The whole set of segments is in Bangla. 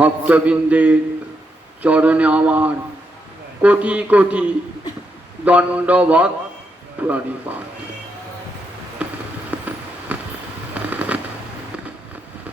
ভক্তবৃন্দের চরণে আমার কোটি কোটি দণ্ডবৎ প্রণিপাত।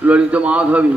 ললিত মাধবী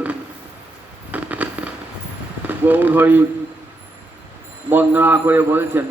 গৌরহরি বন্দনা করে বলছেন,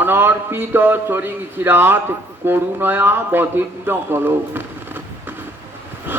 অনর্পিত চরিং চিরাত করুণয়া বতীর্ণ কল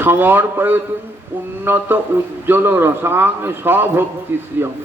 সমর্পয়তু উন্নত উজ্জ্বল রসাং স্বভক্তি শ্রিয়ম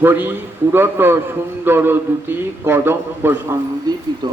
হরি পুরট সুন্দর দ্যুতি কদম্ব সন্দীপিত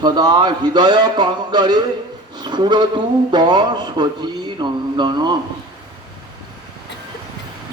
সদা হৃদয় কন্দরে স্ফুরতু বসচি নন্দন।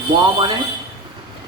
ব মানে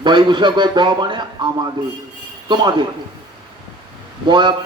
বৈভূষক, ব মানে আমাদের, তোমাদের।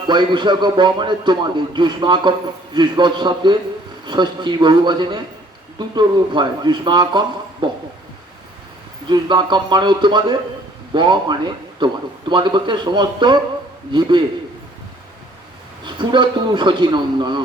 বৈভূষক ব মানে তোমাদের। যুষ্মাকম, যুষ্মৎ শব্দে ষষ্ঠী বহুবচনে দুটো রূপ হয়, যুষ্মাকম ব। যুষ্মাকম মানে তোমাদের, ব মানে তোমাদের। তোমাদের বলতে সমস্ত জীবে। স্ফুরতু শচীনন্দন,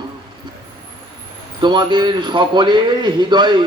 তোমাদের সকলের হৃদয়ে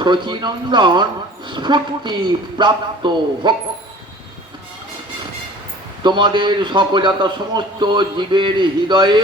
শচীনন্দন স্ফূর্তি প্রাপ্ত হোক। তোমাদের সকল সমস্ত জীবের হৃদয়ে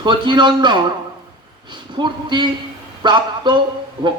শচীনন্দন স্ফূর্তি প্রাপ্ত হোক।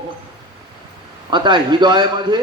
অর্থাৎ হৃদয়ের মাঝে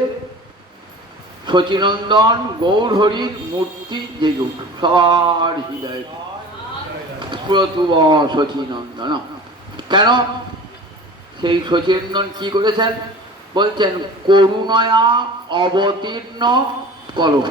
শচীনন্দন গৌরহরির মূর্তি জেগে উঠুক সবার হৃদয়ে। স্ফুরতু শচীনন্দন। কেন সেই শচীনন্দন কি করেছেন বলছেন, করুণয়া অবতীর্ণ কলহ।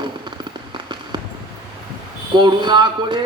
করুণা করে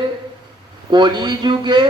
কলিযুগে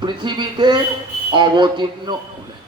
পৃথিবীতে অবতীর্ণ হলেন।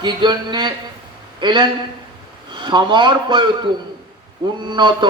কি জন্যে এলেন? সমর্পয়তুম উন্নত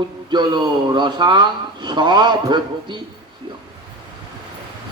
উজ্জ্বল রসাং স্বভক্তি।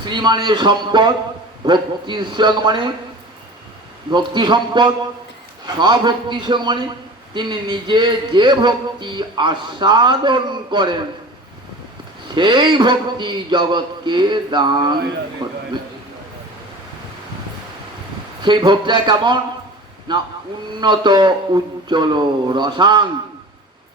শ্রী মানে সম্পদ, ভক্তি মানে ভক্তি সম্পদ, স্বভক্তি মানে তিনি নিজে যে ভক্তি আস্বাদন করেন সেই ভক্তি জগৎকে দান করবেন। সেই ভক্তিটা কেমন না? উন্নত উজ্জ্বল রসাং,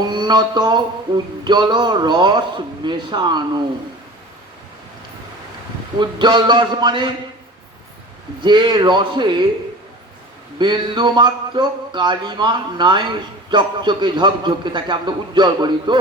উন্নত উজ্জ্বল রস মেশানো। উজ্জ্বল রস মানে যে রসে বিন্দু মাত্র কালিমা নাই, চকচকে ঝকঝকে, তাকে আমরা উজ্জ্বল বলি। তো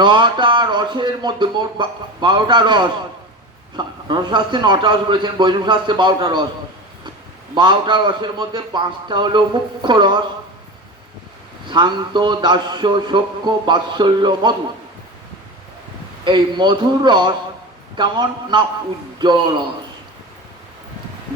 9টা রসের মধ্যে মোট 12টা রস, রসশাস্ত্রে 9টা রস বলেছেন, বৈষ্ণব শাস্ত্রে 12টা রস। 12টা রসের মধ্যে 5টা হলো মুখ্য রস, শান্ত, দাস্য, সখ্য, বাৎসল্য, মধু। এই মধুর রস কেমন না? উজ্জ্বল রস।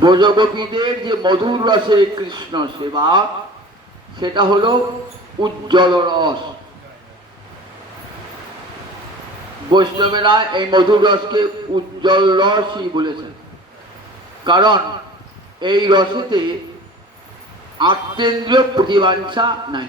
ব্রজগোপীদের যে মধুর রসে কৃষ্ণ সেবা, সেটা হলো উজ্জ্বল রস। বৈষ্ণবেরা এই মধুর রসকে উজ্জ্বল রসই বলেছেন, কারণ এই রসেতে আত্মেন্দ্রিয় প্রতিবাঞ্ছা নাই,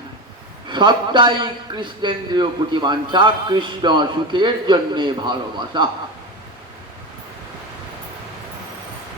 সবটাই কৃষ্ণেন্দ্রিয় প্রতিবাঞ্ছা, কৃষ্ণ সুখের জন্য ভালোবাসা।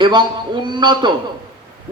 এবং উন্নত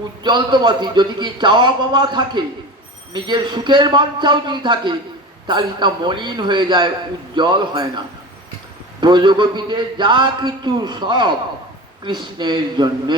উজ্জ্বল তো বটে, যদি কি চাওয়া পাওয়া থাকে, নিজের সুখের বাঞ্ছাও যদি থাকে, তাহলে সেটা মলিন হয়ে যায়, উজ্জ্বল হয় না। ব্রজগোপীদের যা কিছু সব কৃষ্ণের জন্যে।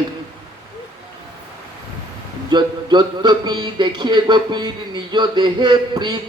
যদ্যপি দেখিয়ে গোপীর নিজ দেহে প্রীত,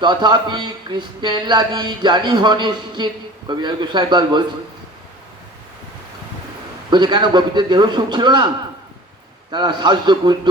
তথাপি কৃষ্ণের লাগি জানি নিশ্চিত। কবিরাজ গোসাই পাল বলছে, বলছে কেন গোপীদের দেহ সুখ ছিল না? তারা সাহায্য করত,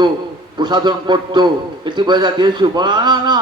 প্রসাধন করতো, এটি বোঝা দেহ সুখ। না না,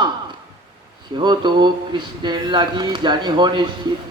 সেও তো কৃষ্ণের লাগি জানি নিশ্চিত।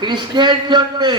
কৃষ্ণের জন্যে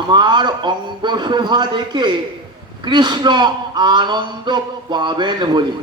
আমার অঙ্গ শোভা দেখে কৃষ্ণ আনন্দ পাবেন বলি,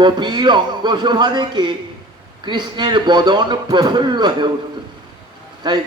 গোপীর অঙ্গ শোভা দেখে কৃষ্ণের বদন প্রফুল্ল হয়ে উঠত। তাই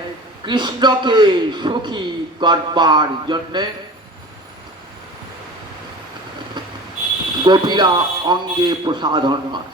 কৃষ্ণকে সুখী করবার জন্যে গোপীরা অঙ্গে প্রসাধন করে।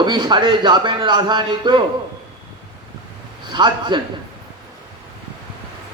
অভিসারে যাবেন রাধারানী, তো সাজছেন,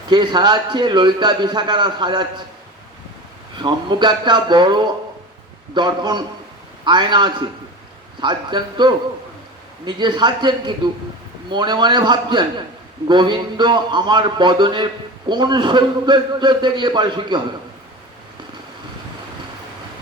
কে সাজাচ্ছে? ললিতা বিশাখারা সাজাচ্ছে। সম্মুখে একটা বড় দর্পণ আয়না আছে, সাজছেন তো, নিজে সাজছেন, কিন্তু মনে মনে ভাবছেন গোবিন্দ আমার বদনের কোন সৌন্দর্য দেখলে পারে সুখী হবে।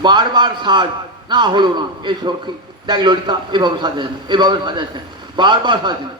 বারবার সাজ, না হলো না, এই সখী দেখ ললিতা এভাবে সাজাচ্ছেন, এভাবে সাজাচ্ছেন, বারবার সাজছেন,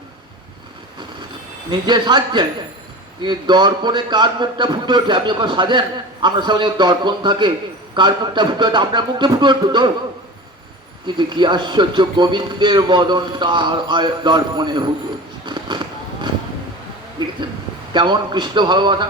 নিজে সাজছেন। দর্পণে কার মুখটা ফুটে ওঠে? আপনি যখন সাজেন, আমরা সবাই দর্পণ থাকে, কার মুখটা ফুটে ওঠে? আপনার মুখটা ফুটে উঠতো তো। কিন্তু কি আশ্চর্য, গোবিন্দের বদনটা দর্পণে ফুটে উঠছে। দেখেছেন কেমন কৃষ্ণ ভালোবাসা?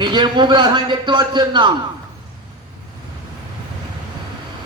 নিজের মুখ রাধানি দেখতে পাচ্ছেন না,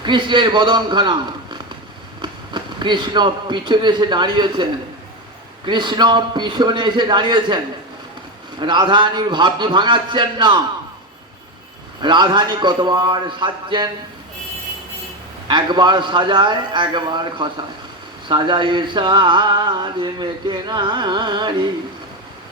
কৃষ্ণের বদনখানা। কৃষ্ণ পিছনে এসে দাঁড়িয়েছেন, কৃষ্ণ পিছনে এসে দাঁড়িয়েছেন। রাধারানীর ভাবটি ভাঙাচ্ছেন না। রাধারানী কতবার সাজছেন, একবার সাজায় একবার খসায়। সাজায় সারে মেটে নারী,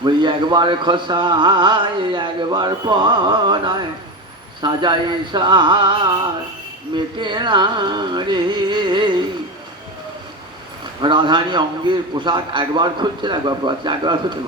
বলি একবার খসায় একবার পরায়। সাজায় সার মেটে নারী। রাধারানী অঙ্গের পোশাক একবার খুলছেন একবার পরাচ্ছেন, একবার খুলছেন,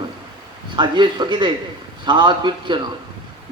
সাজিয়ে সখীদের সাজ দিচ্ছে না।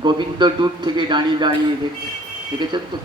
গোবিন্দ দূর থেকে দাঁড়িয়ে দাঁড়িয়ে দেখেছেন তো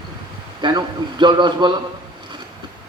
কেন উজ্জ্বল রস বল।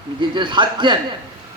নিজে যে সাজছেন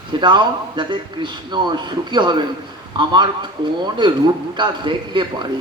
সেটাও যাতে কৃষ্ণ সুখী হবেন, আমার কোন রূপটা দেখলে পারে,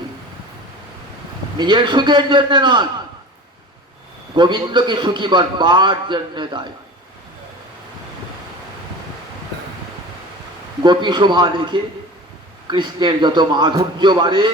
নিজের সুখের জন্য নয়, গোবিন্দকে সুখী করবার জন্য। তাই গোপী শোভা দেখে কৃষ্ণের যত মাধুর্য বাড়ে,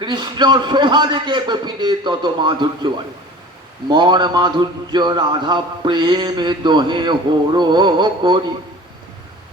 কৃষ্ণ শোভা দেখে গোপীদের তত মাধুর্য বাড়ে। মন মাধুর্য রাধা প্রেমে দোহে হোরো করি,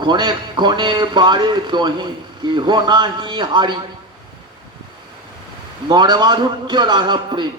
ক্ষণে ক্ষণে বাড়ে দোহে কেহ নাহি হারি। মন মাধুর্য রাধা প্রেম,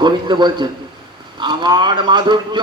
গোবিন্দ বলছেন আমার মাধুর্য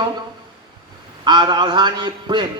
আর রাধারানী প্রেম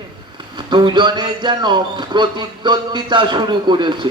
দুজনে যেন প্রতিদ্বন্দ্বিতা শুরু করেছে।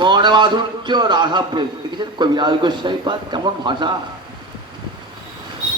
মন মাধুর্য রাধা প্রেম, দেখেছেন কবিরাজ গোস্বামী পাদ কেমন ভাষা।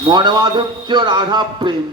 মন মাধুর্য রাধা প্রেম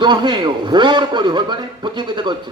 দোহে হোর করি, হোর মানে প্রতিযোগিতা করছে।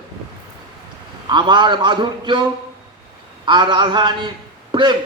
আমার মাধুর্য আর রাধারানীর প্রেম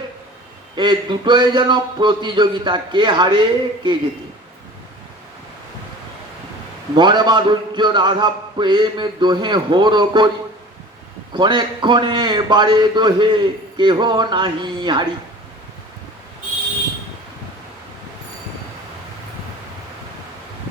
এই দুটোই যেন প্রতিযোগিতা, কে হারে কে জেতে। মন মাধুর্য রাধা প্রেমে দোহে হোর করি, ক্ষণে ক্ষণে বাড়ে দোহে কেহ নাহি হারি।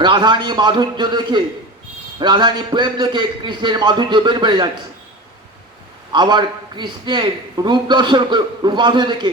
রাধারানী মাধুর্য দেখে, রাধারানী প্রেম দেখে কৃষ্ণের মাধুর্য বেড়ে যাচ্ছে। আবার কৃষ্ণের রূপ দর্শন রূপ মাধুর্য দেখে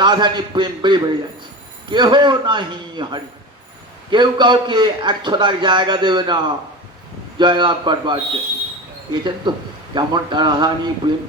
রাধারানী প্রেম বেড়ে যাচ্ছে। কেহ নাহি হারি, কেউ কাউকে এক ছটাক জায়গা দেবে না জয়লাভ করবার জন্য। দেখেছেন তো কেমন তার রাধারানীর প্রেম।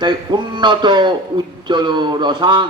তাই উন্নত উজ্জ্বল রসাং,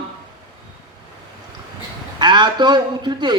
এত উঁচুতে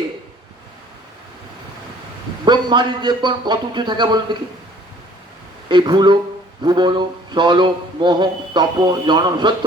ব্রহ্মারী দেবগণ কত উঁচু থাকে বলুন দেখি। এই ভূলোক, ভুবন, স্বলোক, মোহ, তপ, জন, সত্য,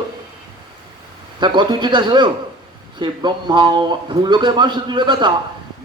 তা কত উঁচুতে আছে। সে ব্রহ্মাও, ভূলোকের মানুষের দূরে কথা,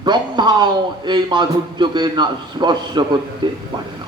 ব্রহ্মাও এই মাধুর্যকে না স্পর্শ করতে পারে না।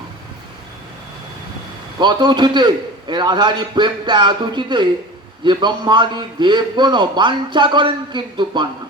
কত উঁচুতে এই রাধারানী প্রেমটা, এত উঁচুতে যে ব্রহ্মাদি দেবগণও বাঞ্ছা করেন কিন্তু পান না।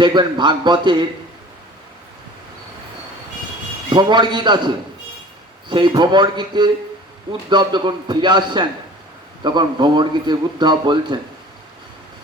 দেখবেন ভাগবতের ভ্রমর গীত আছে, সেই ভ্রমর গীতে উদ্ধব যখন ফিরে আসছেন তখন ভ্রমর গীতে উদ্ধব বলছেন,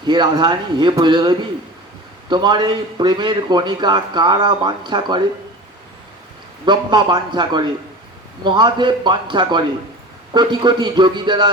হে রাধারানী, হে ব্রজদেবী, তোমার এই প্রেমের কণিকা কারা বাঞ্ছা করে? ব্রহ্মা বাঞ্ছা করে, মহাদেব বাঞ্ছা করে, কোটি কোটি যোগী যারা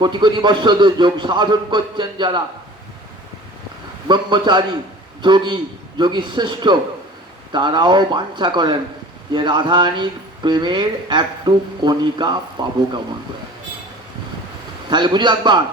কোটি কোটি বৎসর যোগ সাধন করছেন, যারা ব্রহ্মচারী যোগী, যোগী শ্রেষ্ঠ, তারাও বাঞ্ছা করেন যে রাধারানীর প্রেমের একটু কণিকা পাবো কেমন করে। তাহলে বুঝি একবার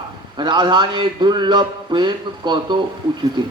রাধারানীর দুর্লভ প্রেম কত উঁচুতে।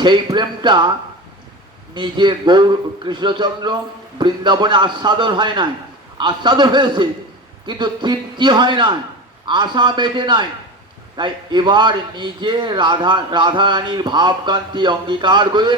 সেই প্রেমটা নিজে গৌর কৃষ্ণচন্দ্র বৃন্দাবনে আস্বাদন হয় নাই, আস্বাদন হয়েছে কিন্তু তৃপ্তি হয় না, আশা মেটে নাই। তাই এবার নিজে রাধারানীর ভাবকান্তি অঙ্গীকার করে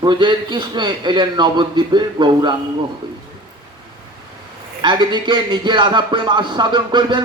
ব্রজের কৃষ্ণ এলেন নবদ্বীপের গৌরাঙ্গ হয়ে। একদিকে নিজের রাধা প্রেম আস্বাদন করবেন,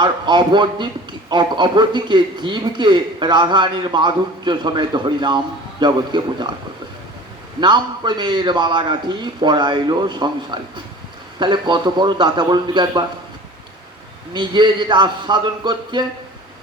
আর অপরদিকে জীবকে রাধারানীর মাধুর্য সমেত হরিনাম জগৎকে প্রচার করবেন। নাম প্রেমের বালাগাঠি পড়াইল সংসারে। তাহলে কত বড় দাতা বলুন দিকে একবার। নিজে যেটা আস্বাদন করছে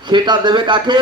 সেটা দেবে কাকে?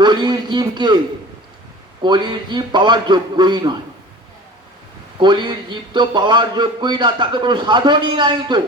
কলির জীবকে। কলির জীব পাওয়ার যোগ্যই নয়। কলির জীব তো পাওয়ার যোগ্যই না, তাকে কোনো সাধনই নাই। তো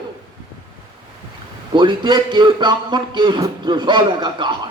কলিতে কে ব্রাহ্মণ কে শূদ্র সব একাকার।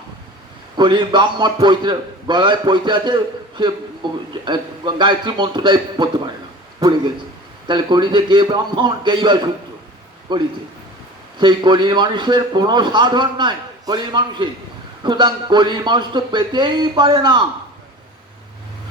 কলির ব্রাহ্মণ পৈত্র গলায় পৈতে আছে, সে গায়ত্রী মন্ত্রটাই পড়তে পারে না, ভুলে গেছে। তাহলে কলিতে কে ব্রাহ্মণ কেই বা শূদ্র কলিতে। সেই কলির মানুষের কোনো সাধন নাই কলির মানুষের। সুতরাং কলির মানুষ তো পেতেই পারে না।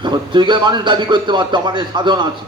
সত্যযুগের মানুষ দাবি করতে পারতো আমাদের সাধন আছে,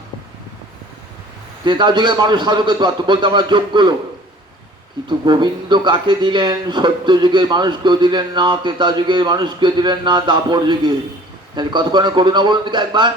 ত্রেতা যুগের মানুষ সাধন করতে পারতো, বলতে আমরা যোগ্য লোক। কিন্তু গোবিন্দ কাকে দিলেন? সত্যযুগের মানুষকেও দিলেন না, ত্রেতা যুগের মানুষকেও দিলেন না, দাপর যুগে। তাহলে কতক্ষণে করুণা বলুন থেকে একবার।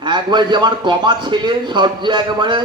একবার যে আমার কমা ছেলে, সব যে একেবারে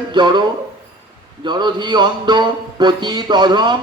জড়ধী অন্ধ পতিত অধম,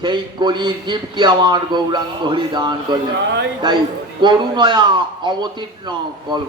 সেই কলির জীবকে আমার গৌরাঙ্গ হরি দান করলেন। তাই করুণয়া অবতীর্ণ কল।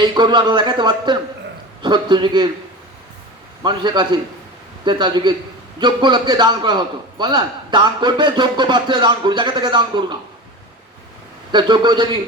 এই করুণাটা দেখাতে পারতেন সত্যযুগের মানুষের কাছে। ত্রেতা যুগে যোগ্য লোককে দান করা হতো, বললেন দান করবে যোগ্য পাত্রে দান করুন, যাকে তাকে দান করুন না। তা যোগ্য যদি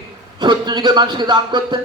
সত্যযুগের মানুষকে দান করতেন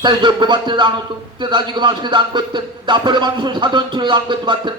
তাহলে যোগ্য পাত্রে দান হতো। ত্রেতা যুগের মানুষকে দান করতেন, তারপরে মানুষের সাধন ছিল, দান করতে পারতেন।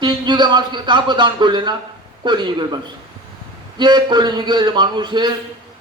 3 যুগের মানুষকে কাউকে দান করলেন না, কলিযুগের মানুষ। যে কলিযুগের মানুষের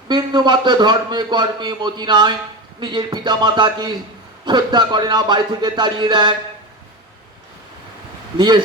বিন্দুমাত্র ধর্মে কর্মে মতি নাই, নিজের পিতা মাতাকে শ্রদ্ধা করে না, বাড়ি থেকে তাড়িয়ে দেয়, নিজের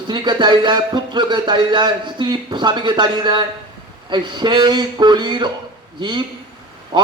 স্ত্রীকে তাড়িয়ে দেয়, পুত্রকে তাড়িয়ে দেয়, স্ত্রী স্বামীকে তাড়িয়ে দেয়। সেই কলির জীব,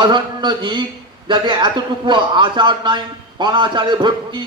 অধন্য জীব, যাতে এতটুকু আচার নাই, অনাচারে ভর্তি,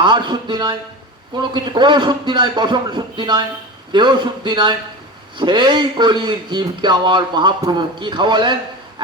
আহার শুদ্ধি নাই, কোনো কিছু কোনো শুদ্ধি নাই, বসন শুদ্ধি নাই, দেহ শুদ্ধি নাই, সেই কলির জীবকে আমার মহাপ্রভু কি খাওয়ালেন?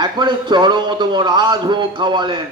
একবারে চরমতম রাজভোগ খাওয়ালেন,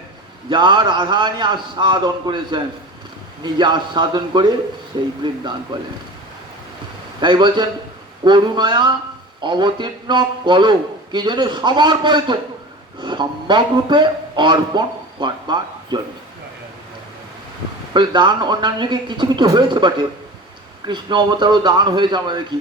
যা রাধারানী আস্বাদন করেছেন, নিজে আস্বাদন করে সেই প্রেম দান করলেন। তাই বলছেন করুণয়া অবতীর্ণ কল কি জন্য? সমর্পিত সম্যক রূপে অর্পণ করবার জন্য। দান অন্যান্য যুগে কিছু কিছু হয়েছে বটে, কৃষ্ণ অবতারও দান হয়েছে, আমরা দেখি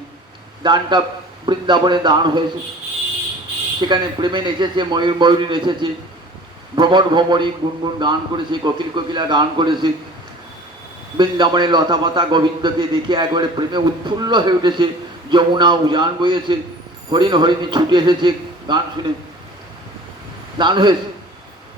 দানটা বৃন্দাবনে দান হয়েছে, সেখানে প্রেমে নেচেছে, ময়ূরী নেচেছে, ভ্রমরী গুনগুন গান করেছে, কোকিলা গান করেছে। বৃন্দাবনে লতা পাতা গোবিন্দকে দেখে একবারে প্রেমে উৎফুল্ল হয়ে উঠেছে, যমুনা উজান বইয়েছে, হরিণী ছুটে এসেছে গান শুনে, দান হয়েছে।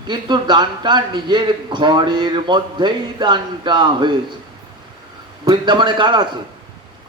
কিন্তু দানটা নিজের ঘরের মধ্যেই দানটা হয়েছে। বৃন্দাবনে কার আছে?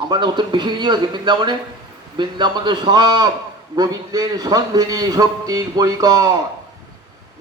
আমাদের নতুন বিষয় কি আছে বৃন্দাবনে? বৃন্দাবনে সব গোবিন্দের সন্ধিনী শক্তির পরিকর।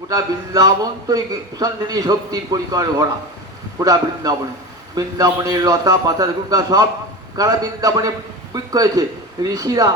ওটা বৃন্দাবন তো সন্ধিনী শক্তির পরিকর ভরা, ওটা বৃন্দাবনে। বৃন্দাবনের লতা পাতার গুঙ্গা সব কারা বৃন্দাবনে বৃক্ষ হয়েছে? ঋষিরা।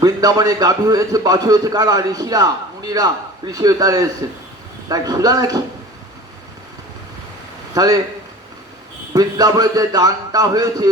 বৃন্দাবনে গাভী হয়েছে, বাছু হয়েছে কারা? ঋষিরা, মুনিরা, ঋষি তারা এসছে। তাই সুদা নাকি? তাহলে বৃন্দাবনে যে দানটা হয়েছে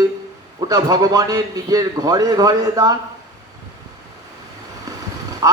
ওটা ভগবানের নিজের ঘরে ঘরে দান।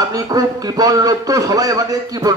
আপনি খুব কৃপণ লোক তো, সবাই আমাদের কৃপণ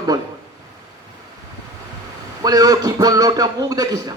বলে ও কৃপণ লোকটা মুখ দেখিস না,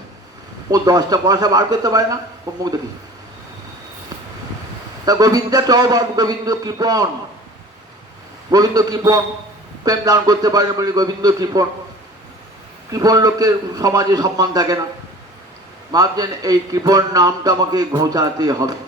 ও 10টা পয়সা বার করতে পারে না, ও মুখ দেখিস না। তা গোবিন্দা চবাব, গোবিন্দ কৃপণ, গোবিন্দ কৃপণ, প্রেম দান করতে পারে বলে গোবিন্দ কৃপণ। কৃপণ লোকের সমাজে সম্মান থাকে না, ভাবছেন এই কৃপণ নামটা আমাকে ঘোচাতে হবে।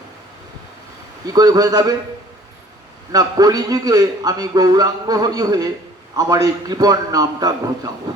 কি করে ঘোচাতে হবে? না, কলিযুগে আমি গৌরাঙ্গ হরি হয়ে আমার এই কৃপণ নামটা ঘোচাবো।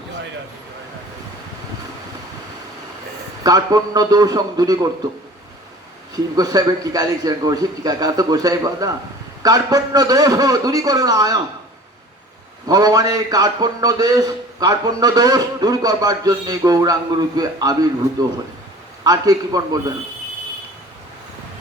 কার্পণ্য দোষ দূরী করতো। শিব গোসাইবের টিকা লিখছেন, কৌশিক টিকা, তো গোসাই বাদা কার্পণ্য দোষ দূরী করো না আয়। ভগবানের কার্পণ্য দোষ দূর করবার জন্য গৌরাঙ্গ রূপে আবির্ভূত হলেন। আর কে কৃপণ বলবেন?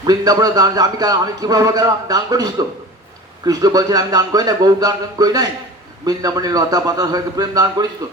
বৃন্দাবনে দান, আমি কিভাবে গেলাম? দান করিস তো? কৃষ্ণ বলছেন আমি দান করি না, গৌর দান করি নাই, বৃন্দাবনের লতা পাতা সবাইকে প্রেম দান করিস তো?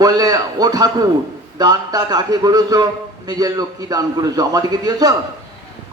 বললে ও ঠাকুর, দানটা কাকে করেছো? নিজের লক্ষ্মী দান করেছো, আমাদেরকে দিয়েছ?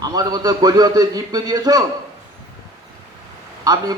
আমাদের মতো কলিহতে জীবকে দিয়েছ? আপনি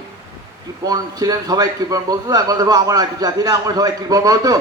কৃপণ ছিলেন, সবাই কৃপণ বলতো, আমি বলতে আমার আর কিছু চাকরি না, আমরা সবাই কৃপণ বলতো,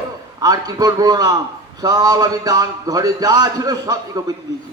আর কৃপণ বলো না, সব আমি দান ঘরে যা ছিল সব গোবিন্দ দিয়েছি।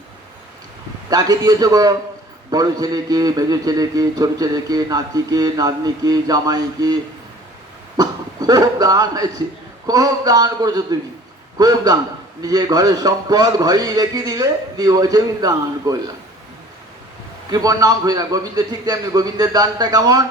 কাকে দিয়েছো গো? বড় ছেলেকে, মেজো ছেলেকে, ছোট ছেলেকে, নাতিকে, নাতনিকে, জামাইকে। খুব দান হয়েছে, খুব দান করেছো তুমি, খুব দান। নিজের ঘরের সম্পদ ঘরেই রেখে দিলে, দিয়ে বলছে আমি দান করলাম। কৃপণ নাম খুঁজে না। গোবিন্দ ঠিক তেমনি, গোবিন্দের দানটা কেমন?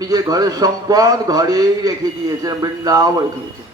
নিজের ঘরের সম্পদ ঘরেই রেখে দিয়েছেন, বৃন্দাবন দিয়েছেন।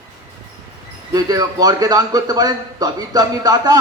যেটা পরকে দান করতে পারেন তবেই তো আপনি দাতা।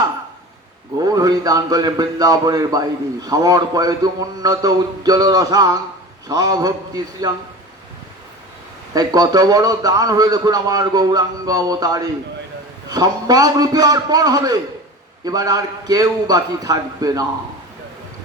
গৌর হরি দান করলেন বৃন্দাবনের বাইরে। সমর্পয়তু উন্নত উজ্জ্বল রসাং স্বভক্তি শ্রিয়াং। তাই কত বড় দান হয়ে দেখুন আমার গৌরাঙ্গ অবতারে। সম্ভব রূপে অর্পণ হবে, এবার আর কেউ বাকি থাকবে না।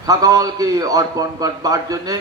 সকলকে অর্পণ করবার জন্যে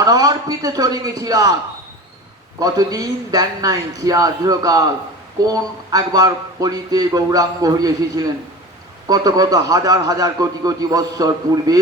অনর্পিত চলে গেছিলাম। কতদিন দেন নাই খিয়া দীর্ঘকাল। কোন একবার পরিতে গৌরাঙ্গ হরি এসেছিলেন, কত কত হাজার হাজার কোটি কোটি বৎসর পূর্বে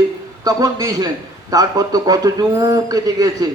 তখন দিয়েছিলেন। তারপর তো কত যুগ কেটে গেছে,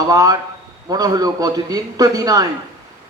আবার মনে হলো কতদিন তো দি নাই,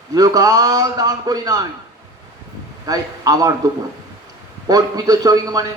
দীর্ঘকাল দান করি নাই, তাই আবার দেবো। অর্পিত চরিং মানে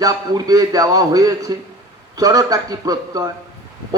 যা পূর্বে দেওয়া হয়েছে। চরট একটি প্রত্যয়,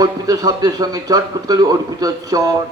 অর্পিত শব্দের সঙ্গে চট করলে অর্পিত চর।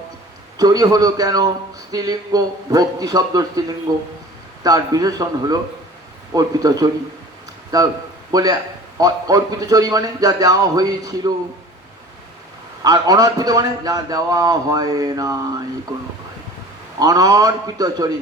চরি হলো কেন? স্ত্রীলিঙ্গ, ভক্তি শব্দ স্ত্রীলিঙ্গ, তার বিশেষণ হলো অর্পিত চরি। তার বলে অর্পিত চরি মানে যা দেওয়া হয়েছিল, আর অনর্পিত মানে যা দেওয়া হয় নাই কোনো। অনর্পিত চরি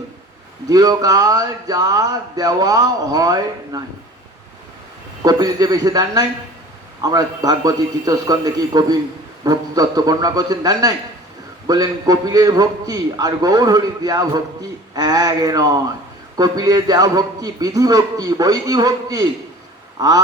দীর্ঘকাল যা দেওয়া হয় নাই। কপিল দেব এসে দেন নাই? আমরা ভাগবতী তৃতীয় স্কন্ধে কি কপিল ভক্তি তত্ত্ব বর্ণনা করছেন, দেন নাই? বললেন কপিলের ভক্তি আর গৌর হরির দেয়া ভক্তি এক নয়। কপিলের দেয়া ভক্তি বিধি ভক্তি, বৈধি ভক্তি,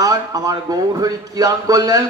আর আমার গৌর হরি কি দান করলেন?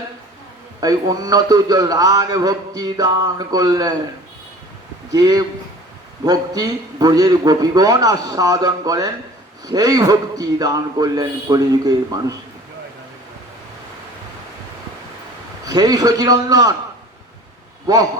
এই উন্নত রাগ ভক্তি দান করলেন। যে ভক্তি ব্রজের গোপীগণ আস্বাদন করেন, সেই ভক্তি দান করলেন কলিযুগের মানুষ। সেই সচিনন্দন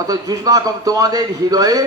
অত যুষ্মাকম তোমাদের হৃদয়ে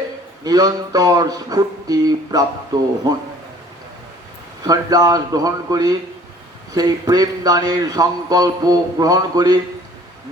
নিরন্তর স্ফূর্তি প্রাপ্ত হন। সন্ন্যাস গ্রহণ করে, সেই প্রেম দানের সংকল্প গ্রহণ করে,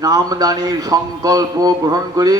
নাম দানের সংকল্প গ্রহণ করে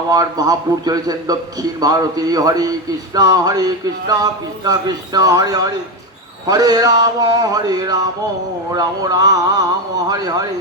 আমার মহাপুর চলেছেন দক্ষিণ ভারতে। হরে কৃষ্ণ কৃষ্ণ কৃষ্ণ হরে হরে, হরে রাম রাম রাম হরে হরে,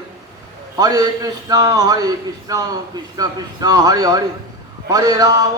হরে কৃষ্ণ কৃষ্ণ কৃষ্ণ হরে হরে, হরে রাম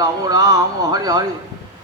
রাম রাম হরে হরে।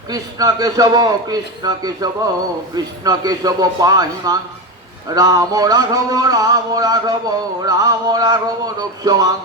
কৃষ্ণ কেশব কৃষ্ণ কেশব পাহি মাং, রাম রাঘব রক্ষমাং।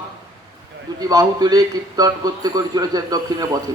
দুটি বাহু তুলে কীর্তন করতে করে চলেছেন দক্ষিণের পথে।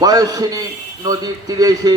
পয়স্বিনী নদীর তীরে এসে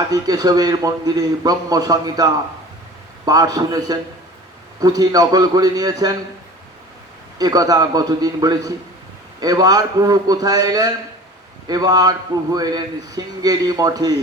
আদি কেশবের মন্দিরে ব্রহ্ম সংহিতা পাঠ শুনেছেন, পুঁথি নকল করে নিয়েছেন। এ কথা গতদিন বলেছি। এবার প্রভু কোথায় এলেন? এবার প্রভু এলেন সিঙ্গেরি মঠে।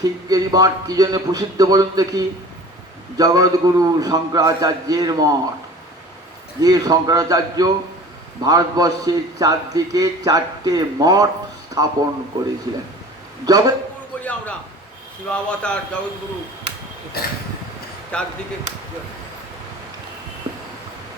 সিঙ্গেরি মঠ কি জন্য প্রসিদ্ধ বলুন দেখি? জগৎগুরু শঙ্করাচার্যের মঠ। যে শঙ্করাচার্য ভারতবর্ষের চারদিকে 4টে মঠ স্থাপন করেছিলেন। জগৎগুরু বলি আমরা, শিবাবতার জগৎগুরু।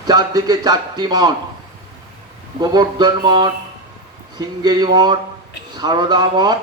চারদিকে 4টি মঠ, গোবর্ধন মঠ, সিঙ্গেরি মঠ, সারদা মঠ,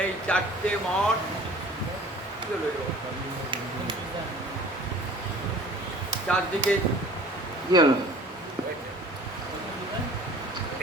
এই 4টে মঠ।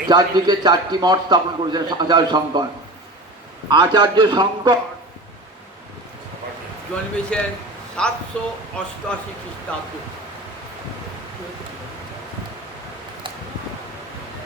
চারদিকে 4টি মঠ স্থাপন করেছেন আচার্য শঙ্কর। আচার্য শঙ্কর জন্মেছেন 788 খ্রিস্টাব্দে।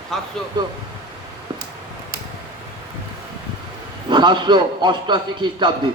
788 খ্রিস্টাব্দে,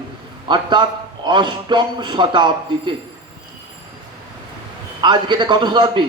অর্থাৎ অষ্টম শতাব্দীতে। আজকে এটা কত শতাব্দী?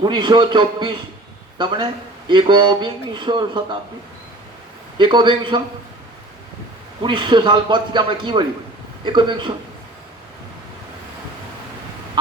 2024, তার মানে একবিংশ শতাব্দী। একবিংশ 1900 সাল পর থেকে আমরা কি বলি? একবিংশ।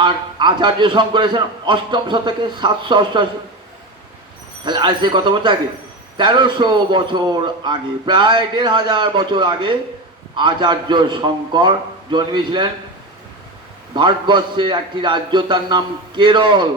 আর আচার্য শঙ্কর এসেছেন অষ্টম শতকে, 788। তাহলে আজ সে কত বছর আগে? 1300 বছর আগে, প্রায় 1500 বছর আগে আচার্য শঙ্কর জন্মেছিলেন। ভারতবর্ষে একটি রাজ্য, তার নাম কেরল।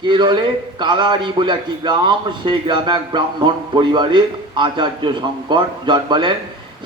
কেরলে কালারি বলে একটি গ্রাম, সেই গ্রামে এক ব্রাহ্মণ পরিবারে আচার্য শঙ্কর জন্মালেন।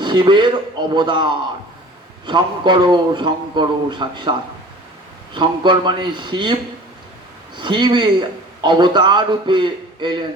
শিবের অবতার, শঙ্কর শঙ্কর সাক্ষাৎ। শঙ্কর মানে শিব, শিবে অবতার রূপে এলেন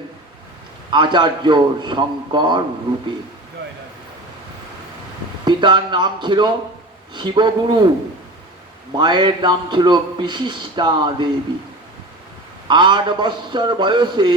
আচার্য শঙ্কর রূপে। পিতার নাম ছিল শিবগুরু, মায়ের নাম ছিল বিশিষ্টা দেবী। 8 বৎসর বয়সে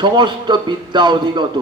সমস্ত বিদ্যা অধিগত,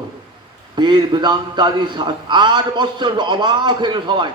বেদ বেদান্তাদি। 8 বৎসর, অবাক হইল সবাই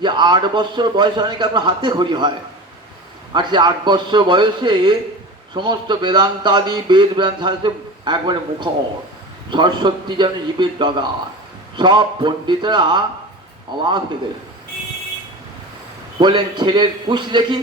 যে 8 বৎসর বয়সে অনেক আপনার হাতে খড়ি হয়, আর সে 8 বৎসর বয়সে সমস্ত বেদান্তাদি, বেদ বেদান্ত একবারে মুখর। সরস্বতী যেন জীবের ডগা। সব পণ্ডিতরা অবাক হয়ে গেলেন, বললেন ছেলের কুশ দেখি।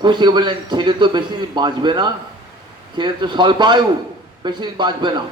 কুশ থেকে বললেন ছেলে তো বেশি দিন বাঁচবে না, ছেলে তো স্বল্পায়ু, বেশি দিন বাঁচবে না।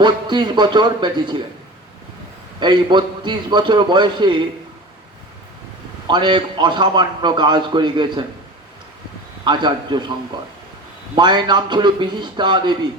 32 বছর বেঁচে ছিলেন। এই 32 বছর বয়সে অনেক অসামান্য কাজ করে গেছেন আচার্য শঙ্কর। মায়ের নাম ছিল বিশিষ্টা দেবী।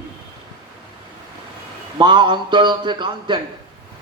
মা অন্তরে কাঁদতেন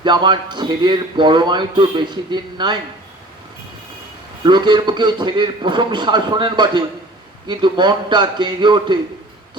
যে আমার ছেলের পরমায়ু তো বেশি দিন নাই। লোকের মুখে ছেলের প্রশংসা শোনেন বটে, কিন্তু মনটা কেঁদে ওঠে,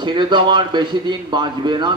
ছেলে তো আমার বেশি দিন বাঁচবে না।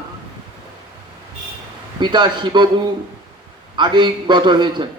পিতা শিবগুরু আগেই গত হয়েছেন।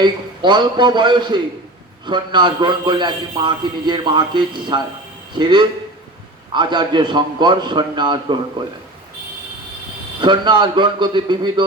এই অল্প বয়সে সন্ন্যাস গ্রহণ করলে একটি মাকে, নিজের মাকে ছেড়ে আচার্য শঙ্কর সন্ন্যাস গ্রহণ করলেন। সন্ন্যাস গ্রহণ করতে বিভিন্ন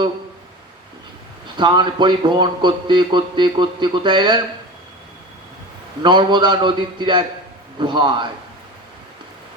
স্থান পরিভ্রমণ করতে করতে করতে কোথায় এলেন? নর্মদা নদীর তীরে এক গুহায়,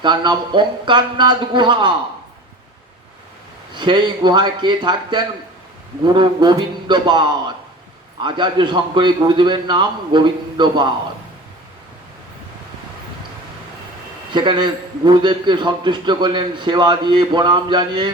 তার নাম ওঙ্কারনাথ গুহা। সেই গুহায় কে থাকতেন? গুরু গোবিন্দপাদ। আচার্য শঙ্করের গুরুদেবের নাম গোবিন্দপাদ। সেখানে গুরুদেবকে সন্তুষ্ট করলেন, সেবা দিয়ে প্রণাম জানিয়ে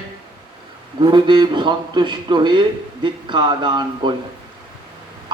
গুরুদেব সন্তুষ্ট হয়ে দীক্ষা দান করলেন।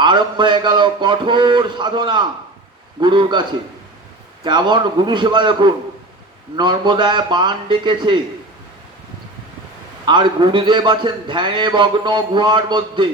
আরম্ভ হয়ে গেল কঠোর সাধনা গুরুর কাছে। কেমন গুরু সেবা দেখুন, নর্মদায় বান ডেকেছে, আর গুরুদেব আছেন ধ্যানে মগ্ন গুহার মধ্যে।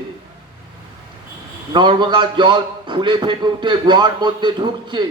নর্মদার জল ফুলে ফেপে উঠে গুহার মধ্যে ঢুকছে।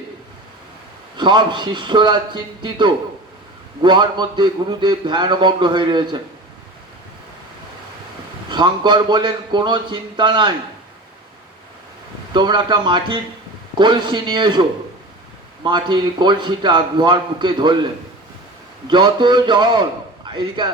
সব শিষ্যরা চিন্তিত, গুহার মধ্যে গুরুদেব ধ্যানমগ্ন হয়ে রয়েছেন। শঙ্কর বলেন কোনো চিন্তা নাই, তোমরা একটা মাটির কলসি নিয়ে এসো। মাটির কলসিটা গুহার মুখে ধরলেন। যত জল, এদিকে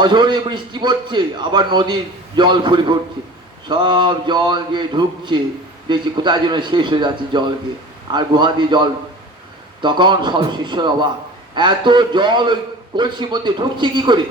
অঝরে বৃষ্টি পড়ছে, আবার নদীর জল ফুলে পড়ছে, সব জল দিয়ে ঢুকছে। দেখছি কোথায় যেন শেষ হয়ে যাচ্ছে জল দিয়ে, আর গুহা দিয়ে জল। তখন সব শিষ্যরা অবাক, এত জল ওই কলসির মধ্যে ঢুকছে কি করে?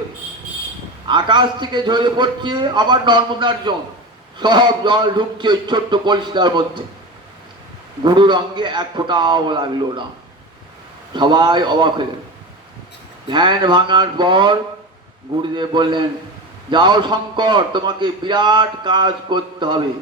আকাশ থেকে ঝরে পড়ছে, আবার নর্মদার জল, সব জল ঢুকছে ছোট্ট কলসিটার মধ্যে। গুরুর অঙ্গে এক ফোঁটাও লাগলো না। সবাই অবাক হয়ে গেল। ধ্যান ভাঙার পর গুরুদেব বললেন, যাও শঙ্কর, তোমাকে বিরাট কাজ করতে হবে,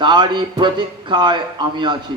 তারই প্রতীক্ষায় আমি আছি।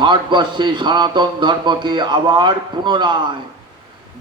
ভারতবর্ষে সনাতন ধর্মকে আবার পুনরায়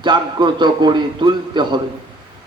জাগ্রত করে তুলতে হবে।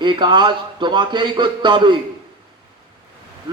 এ কাজ তোমাকেই করতে হবে।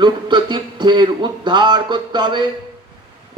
লুপ্ত তীর্থের উদ্ধার করতে হবে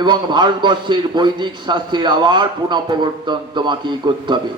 এবং ভারতবর্ষের বৈদিক শাস্ত্রের আবার পুনঃপ্রবর্তন তোমাকেই করতে হবে।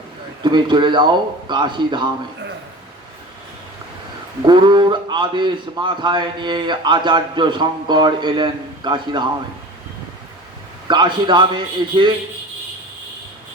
তুমি চলে যাও কাশী ধামে। গুরুর আদেশ মাথায় নিয়ে আচার্য শঙ্কর এলেন কাশী ধামে। কাশী ধামে এসে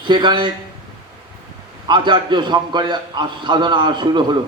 সেখানে আচার্য শঙ্করের সাধনা শুরু হলো।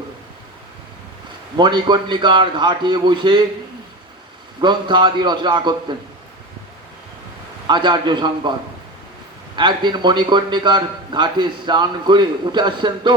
মণিকর্ণিকার ঘাটে বসে গ্রন্থাদি রচনা করতেন আচার্য শঙ্কর। একদিন মণিকর্ণিকার ঘাটে স্নান করে উঠে আসছেন, তো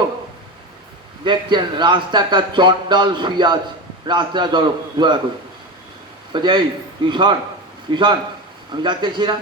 দেখছেন রাস্তা একটা চণ্ডাল শুয়ে আছে, রাস্তা জোড়া করে বলছে, এই তুই সর, আমি যাচ্ছি না,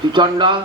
তুই চণ্ডাল।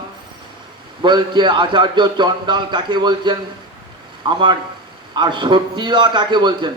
বলছে আচার্য, চণ্ডাল কাকে বলছেন আমার, আর সত্যিরা কাকে বলছেন?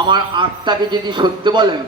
আমার আত্মাকে যদি সত্যি বলেন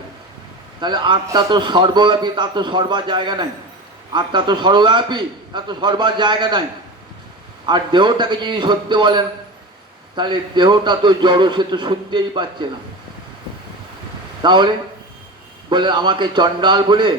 তাহলে আত্মা তো সর্বব্যাপী, তার তো সর্বার জায়গা নাই। আত্মা তো সর্বব্যাপী, তার তো সর্বার জায়গা নাই। আর দেহটাকে যদি সত্যি বলেন তাহলে দেহটা তো জড়, সে তো শুনতেই পাচ্ছে না। তাহলে বলে আমাকে চণ্ডাল বলে,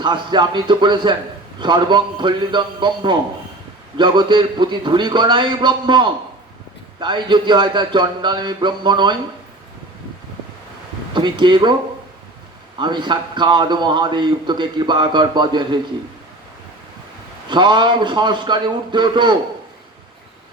শাস্ত্রে আপনি তো বলেছেন সর্বং খল্লিদং ব্রহ্ম, জগতের প্রতি ধূলিকণাই ব্রহ্ম। তাই যদি হয় তা চণ্ডাল, আমি ব্রহ্ম নই। তুমি কে গো? আমি সাক্ষাৎ মহাদেব, তোকে কৃপা কর পদে এসেছি। সব সংস্কারে ঊর্ধ্বে ওঠো,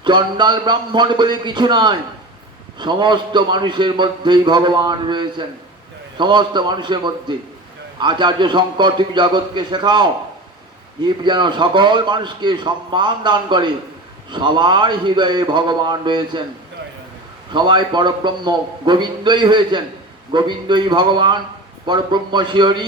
চণ্ডাল ব্রাহ্মণ বলে কিছু নয়। সমস্ত মানুষের মধ্যেই ভগবান রয়েছেন, সমস্ত মানুষের মধ্যে। আচার্য শঙ্কর তুমি জগৎকে শেখাও, জীব যেন সকল মানুষকে সম্মান দান করে। সবার হৃদয়ে ভগবান রয়েছেন, সবাই পরব্রহ্ম গোবিন্দই হয়েছেন, গোবিন্দই ভগবান, পরব্রহ্ম শিহরি।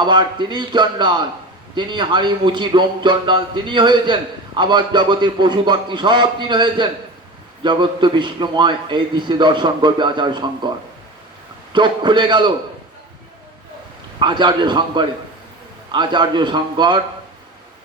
আবার তিনিই চণ্ডাল, তিনি হাঁড়ি মুচি ডোম চণ্ডাল তিনি হয়েছেন। আবার জগতের পশু পাখি সব তিনি হয়েছেন। জগৎ তো বিষ্ণুময়, এই দৃশ্যে দর্শন করবে আচার্য শঙ্কর। চোখ খুলে গেল আচার্য শঙ্করের। আচার্য শঙ্কর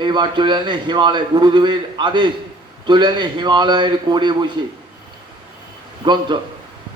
এইবার চলে এলেন হিমালয়, গুরুদেবের আদেশ, চলে এলেন হিমালয়ের কোলে বসে গ্রন্থ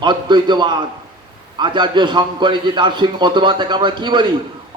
অদ্বৈতবাদ। আচার্য শঙ্করের যে দার্শনিক মতবাদ তাকে আমরা কি বলি?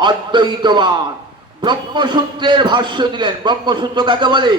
অদ্বৈতবাদ। ব্রহ্মসূত্রের ভাষ্য দিলেন। ব্রহ্মসূত্র কাকে বলে?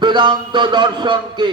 বেদান্ত দর্শনকে।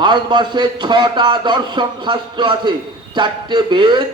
ভারতবর্ষে 6টা দর্শন শাস্ত্র আছে, 4টে বেদ,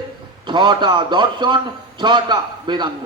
6টা দর্শন, 6টা বেদান্ত।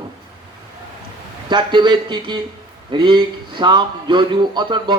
4টে বেদ কি কি? ঋক, সাম, যজু, অথর্ব।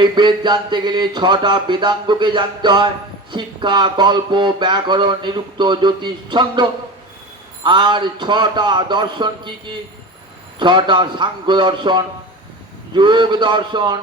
এই বেদ জানতে গেলে 6টা বেদাঙ্গকে জানতে হয়। শিক্ষা, কল্প, ব্যাকরণ, নিরুক্ত, জ্যোতিষ, ছন্দ। আর 6টা দর্শন কি কি? 6টা সাংখ্য দর্শন, যোগ দর্শন,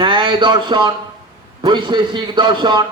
ন্যায় দর্শন, বৈশেষিক দর্শন,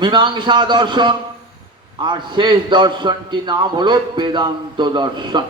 মীমাংসা দর্শন, আর শেষ দর্শনটি নাম হলো বেদান্ত দর্শন।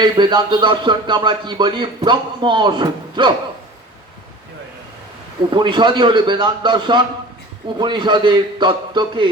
এই বেদান্ত দর্শনকে আমরা কি বলি? ব্রহ্মসূত্র। উপনিষদই হলো বেদান্ত দর্শন। উপনিষদের তত্ত্বকে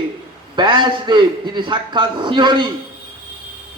ব্যাসদেব, যিনি সাক্ষাৎ শ্রীহরি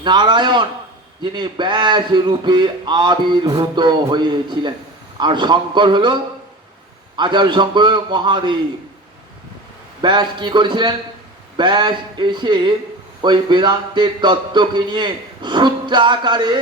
নারায়ণ, যিনি ব্যাস রূপে আবির্ভূত হয়েছিলেন। আর শঙ্কর হলো আচার্য শঙ্কর মহাদেব। ব্যাস কি করেছিলেন? ব্যাস এসে ওই বেদান্তের তত্ত্বকে নিয়ে সূত্র আকারে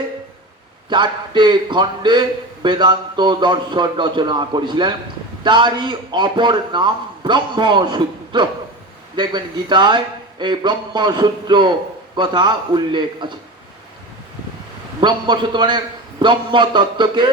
4টে খণ্ডে বেদান্ত দর্শন রচনা করেছিলেন। তারই অপর নাম ব্রহ্মসূত্র। দেখবেন গীতায় এই ব্রহ্মসূত্র কথা উল্লেখ আছে। ব্রহ্মসূত্র মানে ব্রহ্ম তত্ত্বকে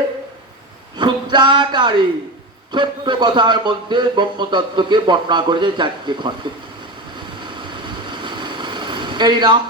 সূত্রাকারে ছোট্ট কথার মধ্যে ব্রহ্ম তত্ত্বকে বর্ণনা করেছে 4টে খণ্ডে। এই নাম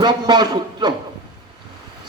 ব্রহ্মসূত্র।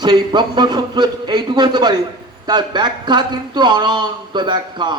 সেই ব্রহ্মসূত্র এইটুকু হতে পারে, তার ব্যাখ্যা কিন্তু অনন্ত ব্যাখ্যা।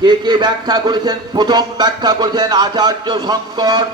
কে কে ব্যাখ্যা করেছেন? প্রথম ব্যাখ্যা করেছেন আচার্য শঙ্কর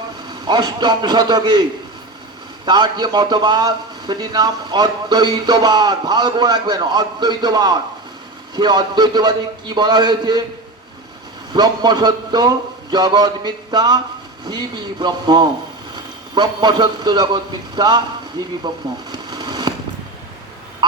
8ম শতকে। তার যে মতবাদ সেটির নাম অদ্বৈতবাদ। ভালো করে রাখবেন, অদ্বৈতবাদ। সে অদ্বৈতবাদে কি বলা হয়েছে? ব্রহ্ম সত্য, জগৎ মিথ্যা, জীবই ব্রহ্ম। ব্রহ্ম সত্য, জগৎ মিথ্যা, জীবই ব্রহ্ম।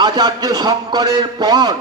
আচার্য শঙ্করের পর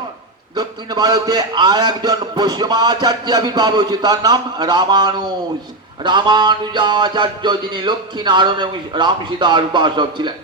দক্ষিণ ভারতে আর একজন বৈষ্ণবাচার্য আবির্ভাব হয়েছে, তার নাম রামানুজ। রামানুজাচার্য, যিনি লক্ষ্মীনারায়ণ এবং রাম সীতার উপাসক ছিলেন।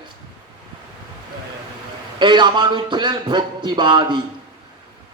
এই রামানুজ ছিলেন ভক্তিবাদী।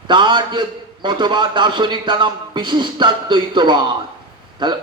তার যে মতবাদ দার্শনিক তার নাম বিশিষ্টাদ্বৈতবাদ। তাহলে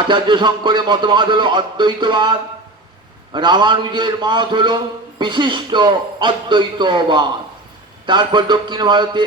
আচার্য শঙ্করের মতবাদ হলো অদ্বৈতবাদ, রামানুজের মত হলো বিশিষ্ট অদ্বৈতবাদ। তারপর দক্ষিণ ভারতে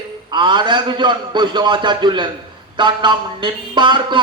আর একজন বৈষ্ণবাচার্য এলেন, তার নাম নিম্বার্ক।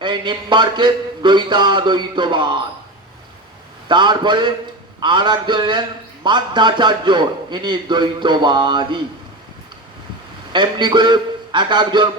এই নিম্বার্কের দ্বৈতাদ্বৈতবাদ। তারপরে আর একজন এলেন মাধ্যাচার্য, ইনি দ্বৈতবাদী। এমনি করে এক একজন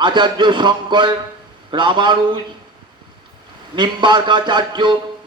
আচার্য, শঙ্কর, রামানুজ, নিম্বার্কাচার্য,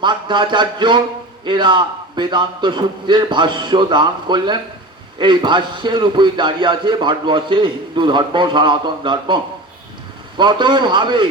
মাধ্যাচার্য, এরা বেদান্ত সূত্রের ভাষ্য দান করলেন। এই ভাষ্যের উপরই দাঁড়িয়ে আছে ভারতবর্ষে হিন্দু ধর্ম, সনাতন ধর্ম। কতভাবে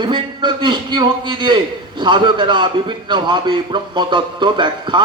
বিভিন্ন দৃষ্টিভঙ্গি দিয়ে সাধকেরা বিভিন্নভাবে ব্রহ্মতত্ত্ব ব্যাখ্যা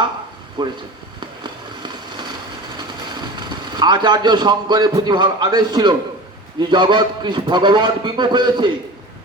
করেছেন। আচার্য শঙ্করের প্রতি আদেশ ছিল যে জগৎ ভগবত বিমুখ হয়েছে,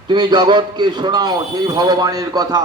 তুমি জগৎকে শোনাও সেই ভগবানের কথা।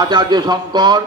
আচার্য শঙ্কর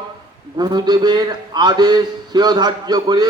গুরুদেবের আদেশ শিরোধার্য করে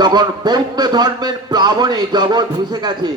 তখন বৌদ্ধ ধর্মের প্লাবনে জগৎ ভেসে গেছে,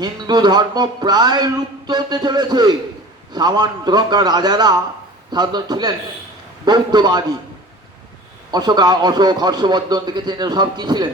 হিন্দু ধর্ম প্রায় লুপ্ত হতে চলেছে। সামন্তকার রাজারা সাধারণত ছিলেন বৌদ্ধবাদী। অশোক, হর্ষবর্ধন দেখেছেন, সব কি ছিলেন?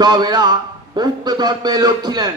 সব এরা বৌদ্ধ ধর্মের লোক ছিলেন।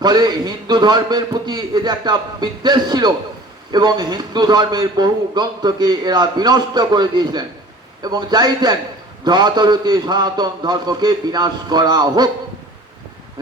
ফলে হিন্দু ধর্মের প্রতি এদের একটা বিদ্বেষ ছিল এবং হিন্দু ধর্মের বহু গ্রন্থকে এরা বিনষ্ট করে দিয়েছিলেন এবং চাইতেন ধরাতলতে সনাতন ধর্মকে বিনাশ করা হোক।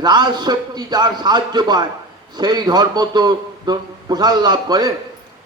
রাজশক্তি যার সাহায্য পায় সেই ধর্ম তো প্রসার লাভ করে।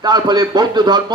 তার ফলে বৌদ্ধ ধর্ম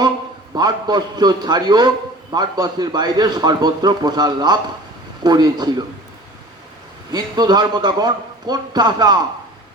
ভারতবর্ষ ছাড়িয়েও ভারতবর্ষের বাইরে সর্বত্র প্রসার লাভ করেছিল। হিন্দু ধর্ম তখন কোণঠাসা।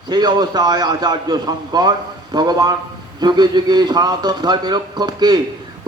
সেই অবস্থায় আচার্য শঙ্কর ভগবান যুগে যুগে সনাতন ধর্মের রক্ষককে,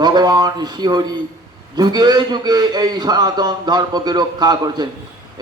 ভগবান শ্রীহরি যুগে যুগে এই সনাতন ধর্মকে রক্ষা করেছেন।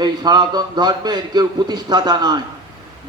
এই সনাতন ধর্মের কেউ প্রতিষ্ঠাতা নয়,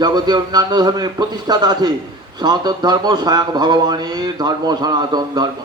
জগতে অন্যান্য ধর্মের প্রতিষ্ঠাতা আছে, সনাতন ধর্ম স্বয়ং ভগবানের ধর্ম, সনাতন ধর্ম।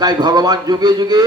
তাই ভগবান যুগে যুগে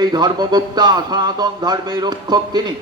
এই ধর্মগুপ্তা, সনাতন ধর্মের রক্ষক তিনি।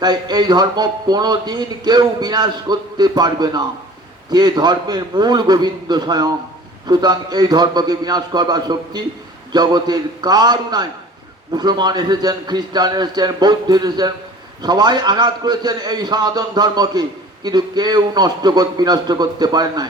তাই এই ধর্ম কোনো দিন কেউ বিনাশ করতে পারবে না, যে ধর্মের মূল গোবিন্দ স্বয়ং। সুতরাং এই ধর্মকে বিনাশ করবার শক্তি জগতের কারও নাই। মুসলমান এসেছেন, খ্রিস্টান এসেছেন, বৌদ্ধ এসেছেন, সবাই আঘাত করেছেন এই সনাতন ধর্মকে, কিন্তু কেউ বিনষ্ট করতে পারে না।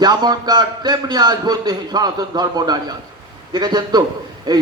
যেমনকার তেমনি আজ পর্যন্ত সনাতন ধর্ম দাঁড়িয়ে আছে। দেখেছেন তো এই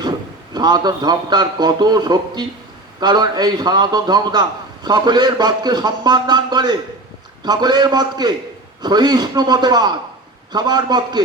সনাতন ধর্মটার কত শক্তি। কারণ এই সনাতন ধর্মটা সকলের মতকে সম্মান দান করে, সকলের মতকে, সহিষ্ণু মতবাদ, সবার মতকে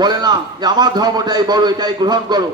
বলে না যে আমার ধর্মটাই বড়, এটাই গ্রহণ করো,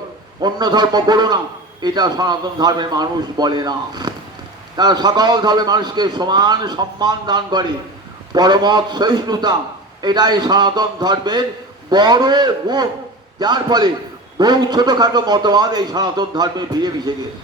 অন্য ধর্ম করো না। এটা সনাতন ধর্মের মানুষ বলে না। তারা সকল ধর্মের মানুষকে সমান সম্মান দান করে, পরমত সহিষ্ণুতা, এটাই সনাতন ধর্মের বড় গুণ। যার ফলে বহু ছোটখাটো মতবাদ এই সনাতন ধর্মে ভিড়ে মিশে গিয়েছে।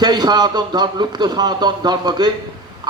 সেই সনাতন ধর্ম, লুপ্ত সনাতন ধর্মকে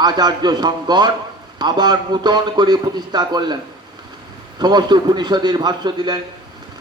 আচার্য শঙ্কর আবার নূতন করে প্রতিষ্ঠা করলেন। সমস্ত উপনিষদের ভাষ্য দিলেন,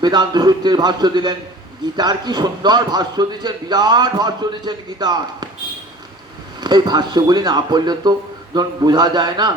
বেদান্ত সূত্রের ভাষ্য দিলেন, গীতার কি সুন্দর ভাষ্য দিচ্ছেন, বিরাট ভাষ্য দিচ্ছেন গীতার। এই ভাষ্যগুলি না পড়লে তো ধরুন বোঝা যায় না,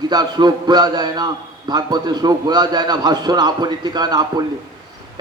গীতার শ্লোক পড়া যায় না, ভাগবতের শ্লোক পড়া যায় না, ভাষ্য না পড়লে, টিকা না পড়লে।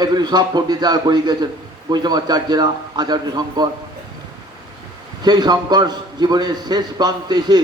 এগুলি সব পণ্ডিতরা করে গেছেন, বৈষ্ণবাচার্যেরা, আচার্য শঙ্কর। সেই শঙ্কর জীবনের শেষ প্রান্তে এসে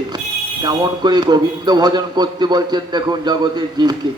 কেমন করে গোবিন্দ ভজন করতে বলছেন দেখুন জগতের জীবকে।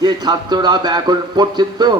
যে ছাত্ররা ব্যাকরণ পড়ছেন তো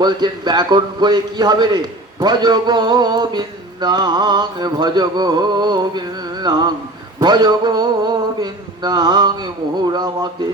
বলছেন ব্যাকরণ পড়ে কি হবে রে, ভজ গোবিন্দাং ভজ গোবিন্দাং ভজ গোবিন্দাং মুহুরামতে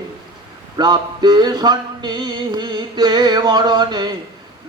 প্রাপ্তে সন্নিহিতে মরণে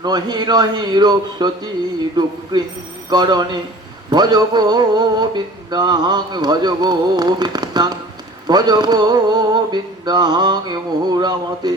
নহি নহি রক্ষতি দুঃকৃঙ্করণে ভজ গোবিন্দাং ভজ গোবিন্দাং ভজ গোবিন্দাং মুহুরামতে।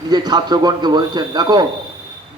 নিজের ছাত্রগণকে বলছেন দেখো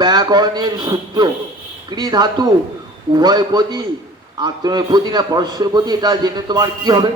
ব্যাকরণের সূত্র ক্রি ধাতু উভয় পদী, আত্মনেপদী না পরস্পরপদী, এটা জেনে তোমার কি হবে?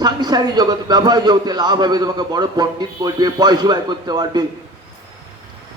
সাংসারিক জগতে, ব্যবহার জগতে লাভ হবে, তোমাকে বড় পণ্ডিত বলবে, পয়সা ব্যয় করতে পারবে,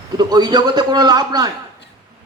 কিন্তু ওই জগতে কোনো লাভ নাই।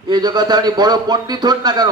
এই জগতে আপনি বড় পণ্ডিত হন না কেন,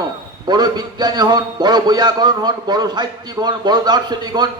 বড় বিজ্ঞানী হন, বড় বৈয়াকরণ হন, বড় সাহিত্যিক হন, বড় দার্শনিক হন,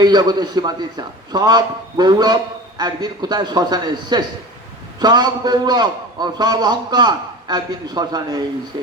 এই জগতের সীমাতে সব গৌরব একদিন কোথায় শ্মশানের শেষ। সব গৌরব ও সব অহংকার একদিন শ্মশানে এসে।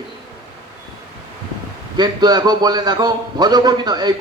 কিন্তু দেখো বলে দেখো ভজ গোবিন্দ, এই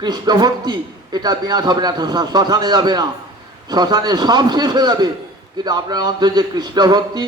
কৃষ্ণ ভক্তি এটা বিনাশ হবে না, শ্মশানে যাবে না, শ্মশানে সব শেষ হয়ে যাবে, কিন্তু আপনার অন্তরে যে কৃষ্ণ ভক্তি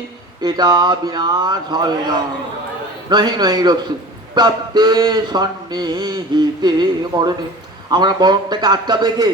এটা বিনাশ হবে না। নহি নহি রক্ষি প্রাপ্তে সন্নিহিতে মরণে। আমরা মরণটাকে আটকাবে কে?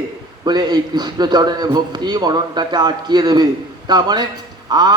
বলে এই কৃষ্ণচরণে ভক্তি মরণটাকে আটকিয়ে দেবে। তার মানে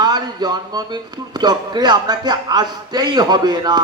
আর জন্ম মৃত্যুর চক্রে আপনাকে আসতেই হবে না,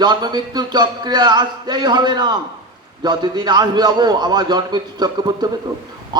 জন্ম মৃত্যুর চক্রে আসতেই হবে না। যতদিন আসবে যাবো আবার জন্ম মৃত্যুর চক্রে পড়তে হবে, তো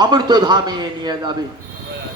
অমৃত ধামে নিয়ে যাবে।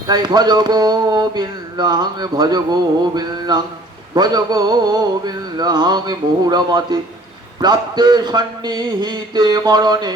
তাই ভজ গোবিন্দাং ভজ গোবিন্দাং ভজ গোবিন্দাং মুহুরমতে প্রাপ্তে সন্নিহিতে মরণে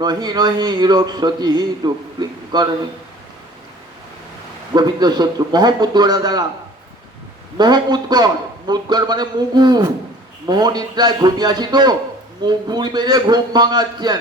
নহি নহি রক্ষতি দুঃখিকরণে। গোবিন্দ শত্রু মোহমুদ্গরা দ্বারা, মোহমুদ্গর, মুদ্গর মানে মুগু, মোহ নিদ্রায় ঘুমিয়াছি তো মুগুর মেরে ঘুম ভাঙাচ্ছেন।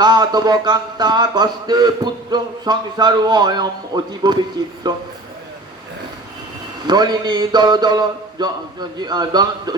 কা তব কান্তা কষ্টে পুত্র সংসার অয়ম অতীব বিচিত্র। নলিনী দল দল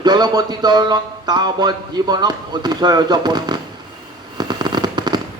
জলমতি তরলং তাবৎ জীবনম অতিশয় জপন।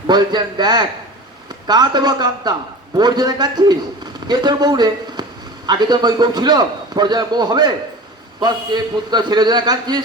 বলছেন দেখ, কা তব কান্তা, বোর জেনে কাঁদছিস? কে তোর বউ রে? আগে তোর ওই বউ ছিল, পর্যায়ে বউ হবে? কষ্টে পুত্র ছেলে জেনে কাঁদছিস?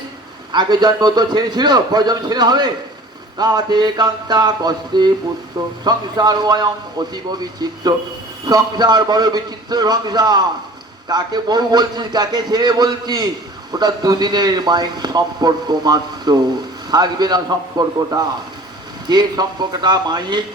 আগে জন্ম তো ছেলে ছিল, পর্যায়ে ছেলে হবে? কাতে কান্তা কষ্টে পুত্র সংসার অয়ম অতীব বিচিত্র। সংসার বড় বিচিত্র সংসার। কাকে বউ বলছিস, কাকে ছেলে বলছিস? ওটা দুদিনের মায়ের সম্পর্ক মাত্র, থাকবে না সম্পর্কটা। যে সম্পর্কটা মায়ের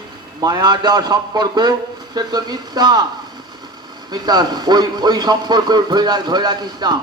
মায়া দেওয়া সম্পর্ক সে তো মিথ্যা, মিথ্যা। ওই সম্পর্ক ধরে রাখিস না।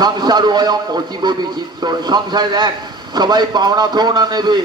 সংসার অয়ম অতীব বিচিত্র। সংসারের এক সবাই পাওনা থোনা নেবে,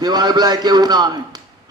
দেওয়ার বেলায় কেউ নাই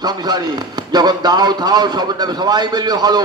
সংসারে। যখন দাও থাও সব নেবে, সবাই মিলে হলো।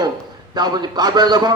তারপর কারবার যখন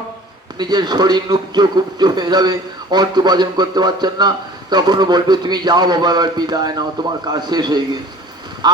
নিজের শরীর নুবজ কুবজ হয়ে যাবে, অর্থ উপার্জন করতে পারছেন না, তখনও বলবে তুমি যাও বাবা, এবার বিদায় নাও, তোমার কাজ শেষ হয়ে গেছে,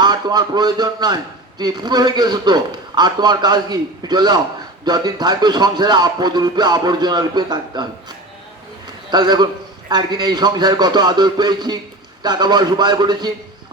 আর তোমার প্রয়োজন নাই, তুমি পুরো হয়ে গেছো তো, আর তোমার কাজ কি? চলে যাও। যতদিন থাকবে সংসারে আপদ রূপে আবর্জনা রূপে থাকতে হবে। তাহলে দেখুন, একদিন এই সংসারে কত আদর পেয়েছি, টাকা পয়সা উপায় করেছি,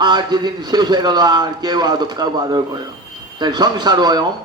আর যেদিন শেষ হয়ে গেল আর কেউ আদর করে না। তাই সংসার অয়ম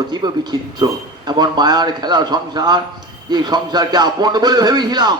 অতীব বিচিত্র। এমন মায়ার খেলা সংসার, যে সংসারকে আপন বলে ভেবেছিলাম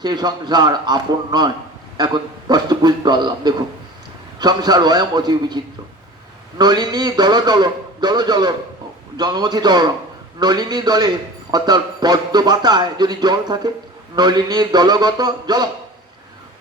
সেই সংসার আপন নয়, এখন কষ্ট বুঝতে পারলাম। দেখুন, সংসার অয়ম অতীব বিচিত্র। নলিনী দল দল দল জল জলমতি দল। নলিনী দলে অর্থাৎ পদ্ম পাতায় যদি জল থাকে, নলিনীর দলগত জল,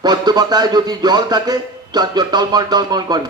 পদ্ম পাতায় যদি জল থাকে চঞ্চল টলমল টলমল করে।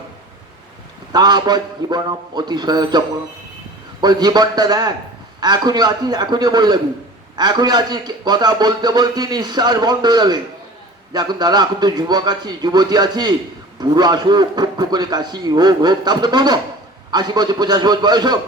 তারপর জীবনম অতিশয় চপল। ওই জীবনটা দেখ, এখনই আছিস, এখনই মরে যাবি, এখনই আছিস, কথা বলতে বলতে নিঃশ্বাস বন্ধ হয়ে যাবে। এখন দাদা, এখন তো যুবক আছি, যুবতী আছি, বুড়ো আসুক, খুব খুব করে কাশি হোক হোক, তারপর তো বলবো 80 বছর 85 বছর বয়স হোক।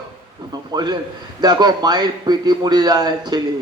বললেন দেখো, মায়ের পেটে মরে যায় ছেলে,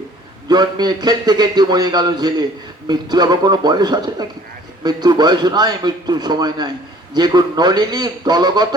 জন্মে খেলতে খেলতে মরে গেল ছেলে, মৃত্যুর আবার কোনো বয়স আছে নাকি? মৃত্যুর বয়স নাই, মৃত্যুর সময় নাই। যে কোন নলিনী দলগত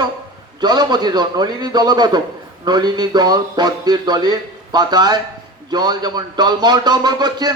জলমতি দল, নলিনী দলগত, নলিনী দল পদ্মের দলের পাতায় জল যেমন টলমল টলমল করছে,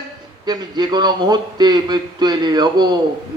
তেমনি যে কোনো মুহূর্তে মৃত্যু এলে হবো,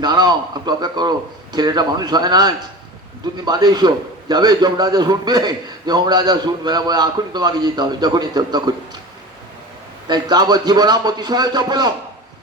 দাঁড়াও একটু অপেক্ষা করো, ছেলেটা মানুষ হয় না, দুদিন বাদে এসো, যাবে যমরাজা শুনবে, যমরাজা শুনবে না, বলে এখনই তোমাকে যেতে হবে, যখনই তখনই। তাই তারপর জীবনাম অতিশয় চপলম।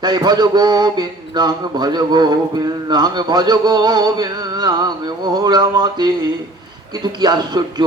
তাই ভজ গোবিন্দাং ভজ গোবিন্দাং ভজ গোবিন্দাং মুহুরমতে। কিন্তু কি আশ্চর্য,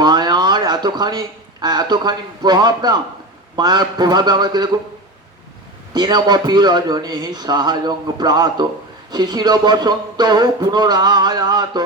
মায়ার এতখানি প্রভাব না, মায়ার প্রভাবে আমাকে দেখুন, দিনমপি রজনী সাহাযং প্রাত শিশির বসন্ত পুনরায়াত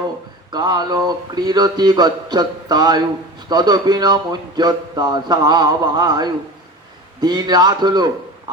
কাল ক্রীড়তি গচ্ছত্তায়ু তদপি ন মুঞ্চত্তা সাবায়ু। দিন রাত হলো,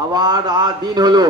আবার রাত দিন হলো,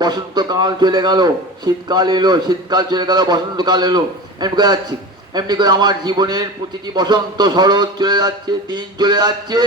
বসন্তকাল চলে গেল, শীতকাল এলো, শীতকাল চলে গেল, বসন্তকাল এলো, এমনি করে যাচ্ছি। এমনি করে আমার জীবনের প্রতিটি বসন্ত শরৎ চলে যাচ্ছে, দিন চলে যাচ্ছে,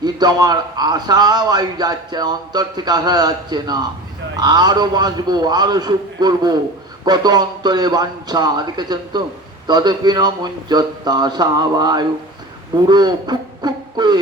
কিন্তু আমার আশা বায়ু যাচ্ছে না, অন্তর থেকে আশা যাচ্ছে না, আরো বাঁচবো, আরো সুখ করবো, কত অন্তরে বাঞ্ছা। দেখেছেন তো, তদপি ন মুঞ্চত্তা আশা বায়ু। বুড়ো খুক খুক করে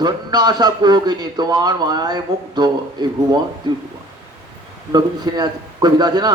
ধন্য আশা কুহকিনী, তোমার মায়ায় মুগ্ধ এই ভুবন ত্রিভুবন। নবীন সেনের কবিতা আছে না,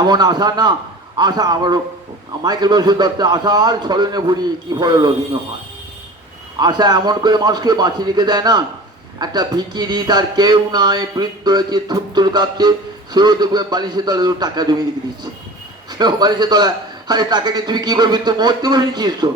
এমন আশা না, আশা আমার মাইকেল মধুসূদন দত্তের আশার ছলনে ভুলি কি ফলে লভিন হয়। আশা এমন করে মানুষকে বাঁচিয়ে রেখে দেয় না। একটা ভিকিরি, তার কেউ নাই, বৃদ্ধ হয়েছে, থুর কাঁপছে, সেও দেখবে বালিশের তলায় টাকা জমি রেখে দিচ্ছে। সেও বালিশের তলায়, আরে টাকা নিয়ে তুই কি করবি, তো মরতে বসেছিস তো।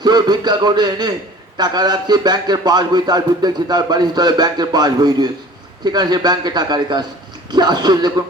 সেও ভিক্ষা করে এনে টাকা রাখছে, ব্যাংকের পাস বই তার বিরুদ্ধে দেখছে, তার বালিশের তলায় ব্যাংকের পাস বই রয়েছে, সেখানে সে ব্যাংকে টাকা রেখে আসছে। কি আশ্চর্য দেখুন,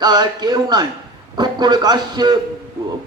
তার আর কেউ নাই, খুব করে কাশছে,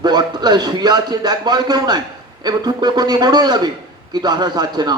বটতলায় শুয়ে আছে, দেখবার কেউ নাই, এবার ঠিক করে কোন মরেও যাবে, কিন্তু আশা ছাড়ছে না।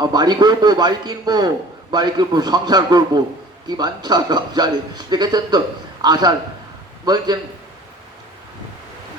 আর বাড়ি করবো, বাড়ি কিনবো, বাড়ি কিনবো, সংসার করবো, কি বাঞ্ছা সংসারে, দেখেছেন তো আশার। বলছেন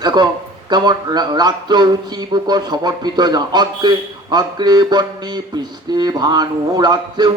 দেখো কেমন, রাত্র উচি বুক সমর্পিত অগ্রে অগ্রে বন্যী পৃষ্ঠে ভানু, রাত্রেও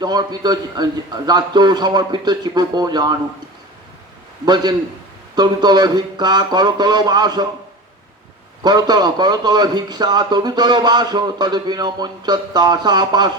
সমর্পিত, রাত্রেও সমর্পিত চিবুক জানু। বলছেন তরুতল ভিক্ষা করতল বাস, করতল করতল ভিক্ষা তরুতল বাস, তদপিন মঞ্চত্তাশা পাশ।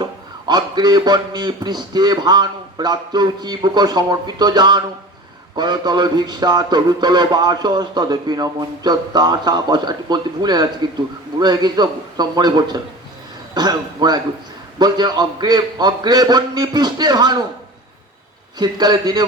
অগ্রে বন্যী পৃষ্ঠে ভানু, রাত্রেও চিবুক সমর্পিত জানু। করতল ভিক্ষা তরুতল বাস, তদপিন মঞ্চত্তাশা পাশ। একটু বলতে ভুলে যাচ্ছে, কিন্তু বুড়ো হয়ে গেছে তো সব মনে পড়ছে না। বলছে অগ্রে অগ্রে বন্যী পৃষ্ঠে ভানু, শীতকালের দিনে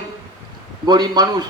গরিব মানুষ,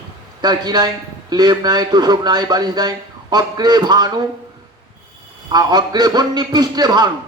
তার কি নাই, লেপ নাই, তোষক নাই, বালিশ নাই। অগ্রে ভানু, আর অগ্রে বন্যী পৃষ্ঠে ভানু,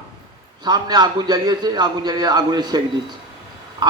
সামনে আগুন জ্বালিয়েছে, আগুন জ্বালিয়ে আগুনে সেক দিচ্ছে।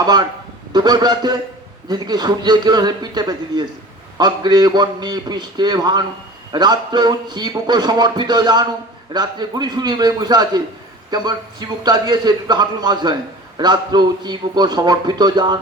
আবার দুপুর রাতে যেদিকে সূর্যের কিরণ পিঠে পেতে দিয়েছে। অগ্রে বন্যী পৃষ্ঠে ভানু, রাত্র চিবুক সমর্পিত জানু। রাত্রে গুড়ি শুড়ি মেরে বসে আছে, কেমন চিবুকটা দিয়েছে দুটো হাঁটুর মাঝখানে। রাত্র চিবুক সমর্পিত জান।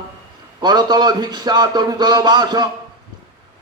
করতল ভিক্ষা তরুতল বাস,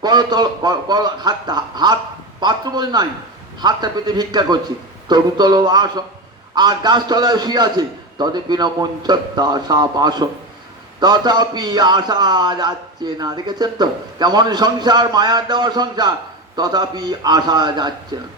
করতল হাত হাত পাত্র বোঝ নাই, হাতটা পেতে ভিক্ষা করছে, তরুতল বাস। আর গাছতলায় শুয়ে আছে, তদপিন মঞ্চত্তাশা পাশ। তথাপি আশা যাচ্ছে না, দেখেছেন তো কেমন সংসার, মায়ার দেওয়া সংসার, তথাপি আশা যাচ্ছে না।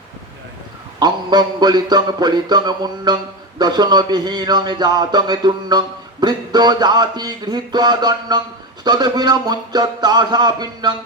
অঙ্গং গলিতং পলিতং মুন্ডং দশন বিহীনং জাতং তুন্ডং, বৃদ্ধ জাতি গৃহীত্বা দণ্ডং, তদপিন মঞ্চত্তাশা পিণ্ডং।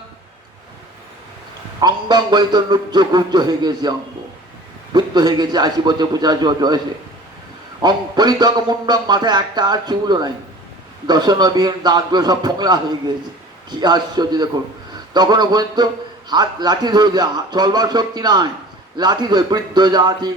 অঙ্গং গলিত, নুজ্জ কুজ্জ হয়ে গেছে, অঙ্গ বৃদ্ধ হয়ে গেছে, 80 বছর 85 বছর বয়সে। পলিতং মুন্ডং, মাথায় একটা আর চুলও নাই, দশনবিহীন, দাঁতগুলো সব ফোংলা হয়ে গেছে। কি আশ্চর্য দেখুন, তখনও পর্যন্ত হাত লাঠি ধরে দেওয়া, চলবার শক্তি নাই, লাঠি ধরে। বৃদ্ধ জাতি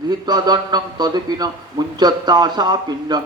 গৃহীত্বা দণ্ডং, তদপিন মুঞ্চত্তাশা পিণ্ডং।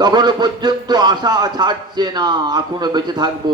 তখনও পর্যন্ত আশা ছাড়ছে না, এখনো বেঁচে থাকবো,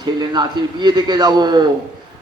ছেলে নাতির বিয়ে দেখে যাবো,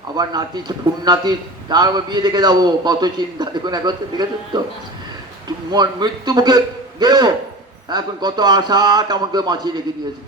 আবার নাতি ফুল নাতি, তার বিয়ে দেখে যাবো, কত চিন্তা দেখুন এখন, দেখেছেন তো মৃত্যু মুখে গেও এখন কত আশা কেমন করে বাঁচিয়ে রেখে দিয়েছে।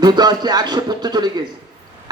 ধৃত আসছে 100 পুত্র চলে গেছে,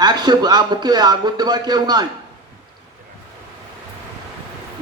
100 মুখে আগুন দেবার কেউ নাই।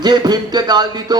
যে ভীমকে গাল দিত,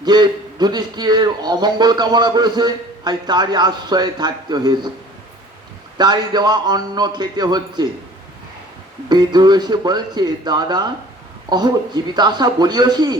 যে যুধিষ্ঠিরের অমঙ্গল কামনা করেছে, আজ তারই আশ্রয়ে থাকতে হয়েছে, তারই দেওয়া অন্ন খেতে হচ্ছে। বিদুর এসে বলছে, দাদা অহ জীবিতাশা বলিয়সি,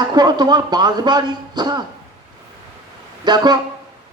এখন তোমার বাঁচবার ইচ্ছা, দেখো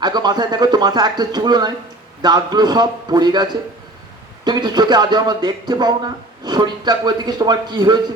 একবার মাথায় দেখো তো, মাথায় একটা চুলও নাই, দাঁতগুলো সব পড়ে গেছে, তুমি তো চোখে আজ আমার দেখতে পাও না, শরীরটা করে দেখিস তোমার কি হয়েছে,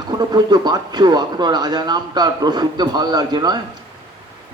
এখনো পর্যন্ত বাঁচছো, এখনো রাজা নামটা তো শুনতে ভালো লাগছে নয়।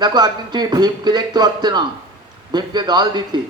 দেখো একদিন তুমি ভীমকে দেখতে পারতে না, ভীমকে গাল দিতে,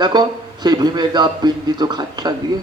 দেখো সেই ভীমের দা পিণ্ডিত খাচ্ছা দিয়ে,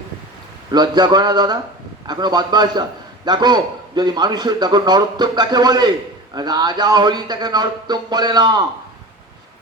লজ্জা করে না দাদা, এখনো বাঁচবা আসা। দেখো যদি মানুষের, দেখো নরোত্তম কাকে বলে, রাজা হলি তাকে নরোত্তম বলে না।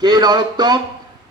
কে নরোত্তম,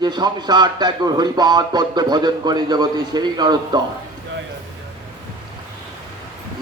যে সংসার ত্যাগ হরিপাদ পদ্ম ভজন করে জগতে, সেই নরোত্তম।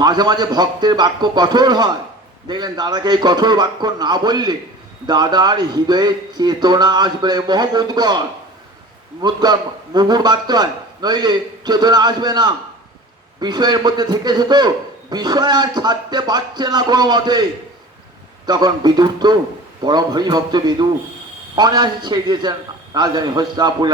মাঝে মাঝে ভক্তের বাক্য কঠোর হয়, দেখলেন দাদাকে এই কঠোর বাক্য না বললে দাদার হৃদয়ে চেতনা আসবে, মোহ মুদগর মুদগর মুগুর বাঁধতে হয়, নইলে চেতনা আসবে না। বিষয়ের মধ্যে থেকেছে তো, বিষয় আর ছাড়তে পারছে না কোনো মতে। তখন বিদুর তো পরম হরিভক্ত বিদুর অনায়াসে ছেড়ে দিয়েছেন রাজধানী হস্তিনাপুরে,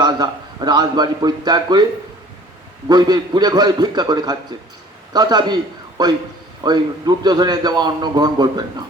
রাজবাড়ি পরিত্যাগ করে গরিবের কুড়ে ঘরে ভিক্ষা করে খাচ্ছে। তথাপি ওই ওই দুর্যোধনের দেওয়া অন্ন গ্রহণ করবেন না।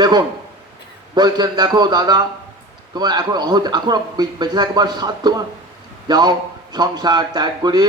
দেখুন বলছেন দেখো দাদা, তোমার এখন এখনো বেঁচে থাকবার সাথ তোমার, যাও সংসার ত্যাগ করে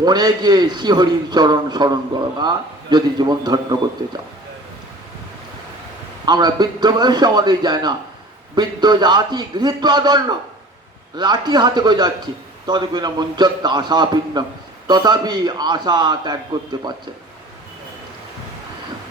বনে গিয়ে শ্রীহরির চরণ স্মরণ করো না, যদি জীবন ধন্য করতে চাও। আমরা বৃদ্ধ বয়সে আমাদের যায় না, বৃদ্ধ জাতি গৃহীত্বা দণ্ড, লাঠি হাতে করে যাচ্ছি, ততক্ষণ মঞ্চত আশা ভিন্ন, তথাপি আশা ত্যাগ করতে পারছে।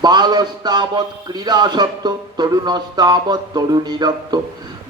বালস্তাবৎ ক্রীড়াসক্ত, তরুণস্তাবৎ তরুণীরক্ত,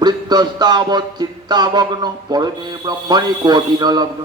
বৃদ্ধস্তাবৎ চিন্তামগ্ন, পরমে ব্রহ্মণি কোপি ন লগ্ন।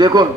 দেখুন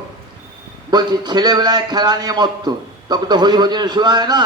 বলছি, ছেলেবেলায় খেলা নিয়ে মত্ত, তখন তো হরিভজনের শোনায় না।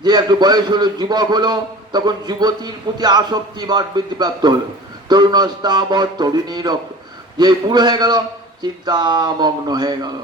যে একটু বয়স হলো, যুবক হলো, তখন যুবতীর প্রতি আসক্তি বা বৃদ্ধিপ্রাপ্ত হলো। তরুণস্তাবৎ তরুণীরক্ত, যে বুড়ো হয়ে গেল, চিন্তামগ্ন হয়ে গেল,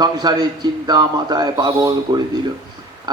সংসারের চিন্তা মাথায় পাগল করে দিল।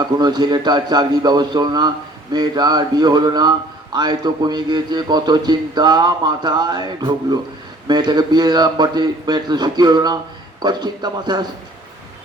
এখনো ছেলেটার চাকরি ব্যবস্থা হলো না, মেয়েটার বিয়ে হলো না, আয় তো কমে গিয়েছে, কত চিন্তা মাথায় ঢুকলো। মেয়েটাকে বিয়ে দিলাম বটে, মেয়েটা তো সুখী হলো না, কত চিন্তা মাথায় আসে।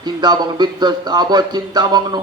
চিন্তামগ্ন, বিধ্বস্তাবৎ চিন্তামগ্ন,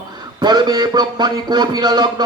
পরমে ব্রহ্মণি কোপি ন লগ্ন।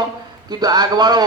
কিন্তু একবারও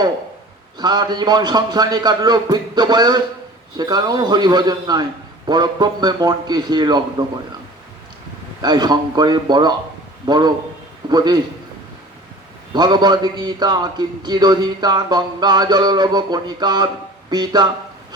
সারাটা জীবন সংসার নিয়ে কাটলো, বৃদ্ধ বয়স, সেখানেও হরিভজন নাই, পরব্রহ্মে মনকে সে লগ্ন করে না। তাই শঙ্করের বড় বড় উপদেশ, ভগবদ গীতা কিঞ্চিদধীতা, গঙ্গা জললভ কণিকা পিতা,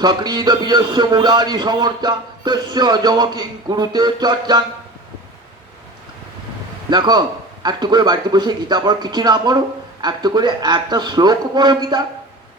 সকৃত বিজস্ব মুরারি সমর্চা, তস্য যমকিং কুরুতে চর্চা। দেখো, একটু করে বাড়িতে বসে গীতা পড়ো, কিছু না পড়ো, একটু করে একটা শ্লোক পড়ো গীতা,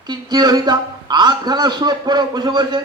কিঞ্চিদধীতা, আধখানা শ্লোক পড়ো বসে বসে।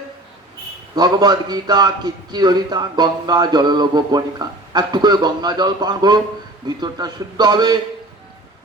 ভগবদ গীতা কিঞ্চিদধীতা, গঙ্গা জললভ কণিকা, একটু করে গঙ্গা জল পান করো, ভিতরটা শুদ্ধ হবে।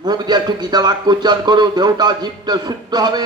মুখ দিয়ে একটু গীতা বাক্য উচ্চারণ করো, দেহটা জীবটা শুদ্ধ হবে।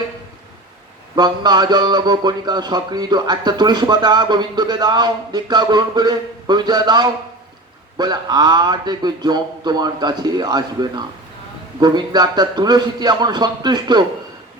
গঙ্গা জললভ কণিকা সকৃত, একটা তুলসী পাতা গোবিন্দকে দাও, দীক্ষা গ্রহণ করে পরিচয় দাও, বলে আর দেখবে জম তোমার কাছে আসবে না। গোবিন্দ একটা তুলসীতে এমন সন্তুষ্ট,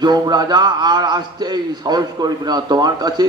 যম রাজা আর আসতে সাহস করবে না তোমার কাছে,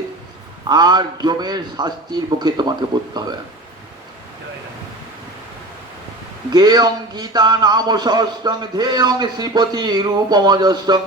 আর জমের শাস্তির মুখে তোমাকে পড়তে হবে না। গেয়ং গীতা নাম সহস্রং, ধেয়ং শ্রীপতি রূপমজস্রং।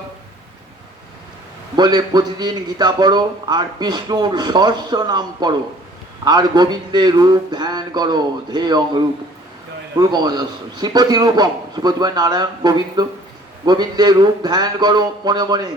বলে প্রতিদিন গীতা পড়ো, আর বিষ্ণুর সহস্র নাম পড়ো, আর গোবিন্দের রূপ ধ্যান করো। ধেয়ং রূপ রূপমজস্র, শ্রীপতি রূপম, শ্রীপতি মানে নারায়ণ, গোবিন্দ, গোবিন্দের রূপ ধ্যান করো মনে মনে।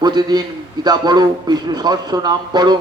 প্রতিদিন গীতা পড়ো, বিষ্ণু সহস্র নাম পড়ো,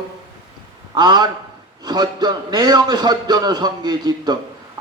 আর সজ্জন নেয়ং সজ্জন সঙ্গে চিত্ত,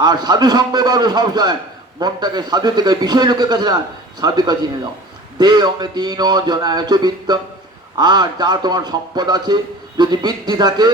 আর সাধু সঙ্গ করো সবসময়। মনটাকে সাধু থেকে, বিষয় লোকের কাছে না, সাধু কাছে নিয়ে যাও। দে অঙ্গে দীন জনায়চ বিত্তম, আর যা তোমার সম্পদ আছে, যদি বৃদ্ধি থাকে,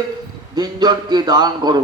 দিনজনকে দান করো।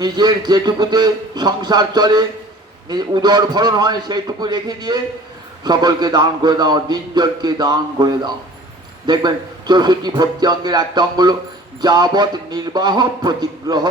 নিজের যেটুকুতে সংসার চলে, উদর ভরণ হয়, সেইটুকু রেখে দিয়ে সকলকে দান করে দাও, দিনজনকে দান করে দাও। দেখবেন 64 ভক্তি অঙ্গের একটা অঙ্গ হলো যাবৎ নির্বাহ প্রতিগ্রহ,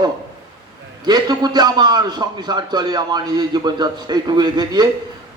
যেটুকুতে আমার সংসার চলে, আমার নিজের জীবন যাচ্ছে, সেইটুকু রেখে দিয়ে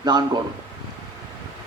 দান করো।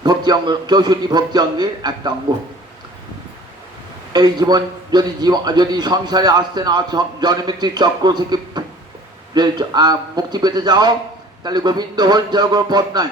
ভক্তি অঙ্গ 64 ভক্তি অঙ্গের একটা অঙ্গ। এই জীবন যদি সংসারে আসতে না, জন্মমৃত্যুর চক্র থেকে মুক্তি পেতে যাও, তাহলে গোবিন্দ হন ছাড়া কোনো পথ নাই।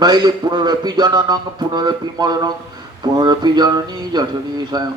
নইলে পুনরপি জননং পুনরপি মরণং, পুনরপি জননী যশনী স্বয়ং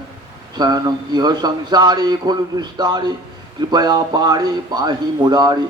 শয়নং, ইহ সংসারে খলু দুস্তারে, কৃপয়া পারে পাহি মুরারে।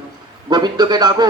গোবিন্দকে ডাকো,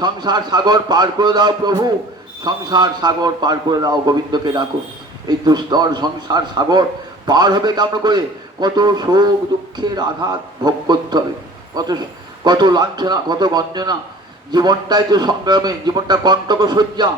সংসার সাগর পার করে দাও প্রভু, সংসার সাগর পার করে দাও, গোবিন্দকে ডাকো। এই দুস্তর সংসার সাগর পার হবে কেমন করে? কত শোক দুঃখের আঘাত ভোগ করতে হবে, কত লাঞ্ছনা, কত গঞ্জনা। জীবনটাই তো সংগ্রামে, জীবনটা কণ্টক শয্যা,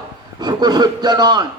সুখশয্যা নয়।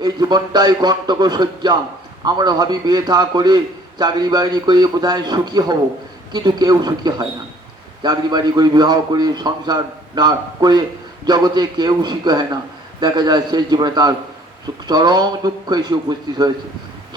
এই জীবনটাই কণ্টক শয্যা। আমরা ভাবি বিয়ে থা করে চাকরি বাকরি করে বোধহয় সুখী হব, কিন্তু কেউ সুখী হয় না। চাকরি বাড়ি করে বিবাহ করে সংসার না করে জগতে কেউ সুখী হয় না। দেখা যায় শেষ জীবনে তার চরম দুঃখ এসে উপস্থিত হয়েছে।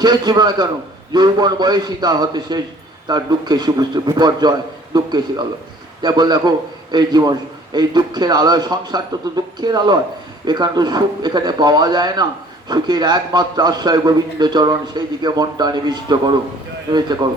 শেষ জীবনে কেন, যৌবন বয়সী তার হতে শেষ, তার দুঃখে এসে উপস্থিত, বিপর্যয় দুঃখে এসে গেল। যা বল দেখো, এই জীবন এই দুঃখের আলয়, সংসারটা তো দুঃখের আলয়, এখানে তো সুখ এখানে পাওয়া যায় না। সুখের একমাত্র আশ্রয় গোবিন্দ চরণ, সেই দিকে মনটা নিবিষ্ট করো, নিবিষ্ট করো।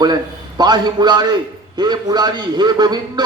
বলেন পাহি মুরারে, হে মুরারি, হে গোবিন্দ,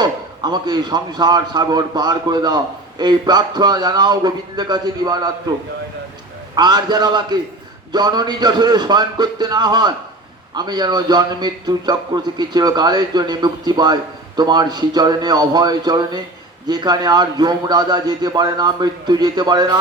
আমাকে সংসার সাগর পার করে দাও। এই প্রার্থনা জানাও গোবিন্দের কাছে দিবারাত্র। আর যেন আমাকে জননী জঠরে শয়ন করতে না হয়, আমি যেন জন্মমৃত্যু চক্র থেকে চিরকালের জন্য মুক্তি পাই তোমার শ্রীচরণে, অভয় চরণে, যেখানে আর যম রাজা যেতে পারে না, মৃত্যু যেতে পারে না,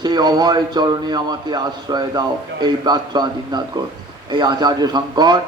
সেই অভয় চরণে আমাকে আশ্রয় দাও, এই প্রার্থনা দিননাথ কর। এই আচার্য শঙ্কর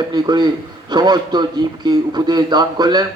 এমনি করে সমস্ত জীবকে উপদেশ দান করলেন।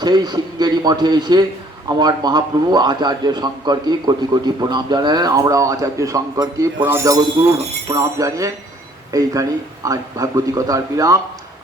সেই সিঙ্গেরি মঠে এসে আমার মহাপ্রভু আচার্য শঙ্করকে কোটি কোটি প্রণাম জানালেন। আমরাও আচার্য শঙ্করকে প্রণাম, জগৎগুরু প্রণাম জানিয়ে এইখানে আজ ভাগবতী কথার বিরাম।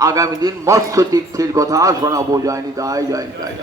আগামী দিন মৎস্য তীর্থের কথা শোনাবো। জয়নি তাই, জয়নি তাই।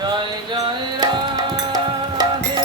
জয় জয় রাধে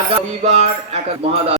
আগামীবার এক মহাদাস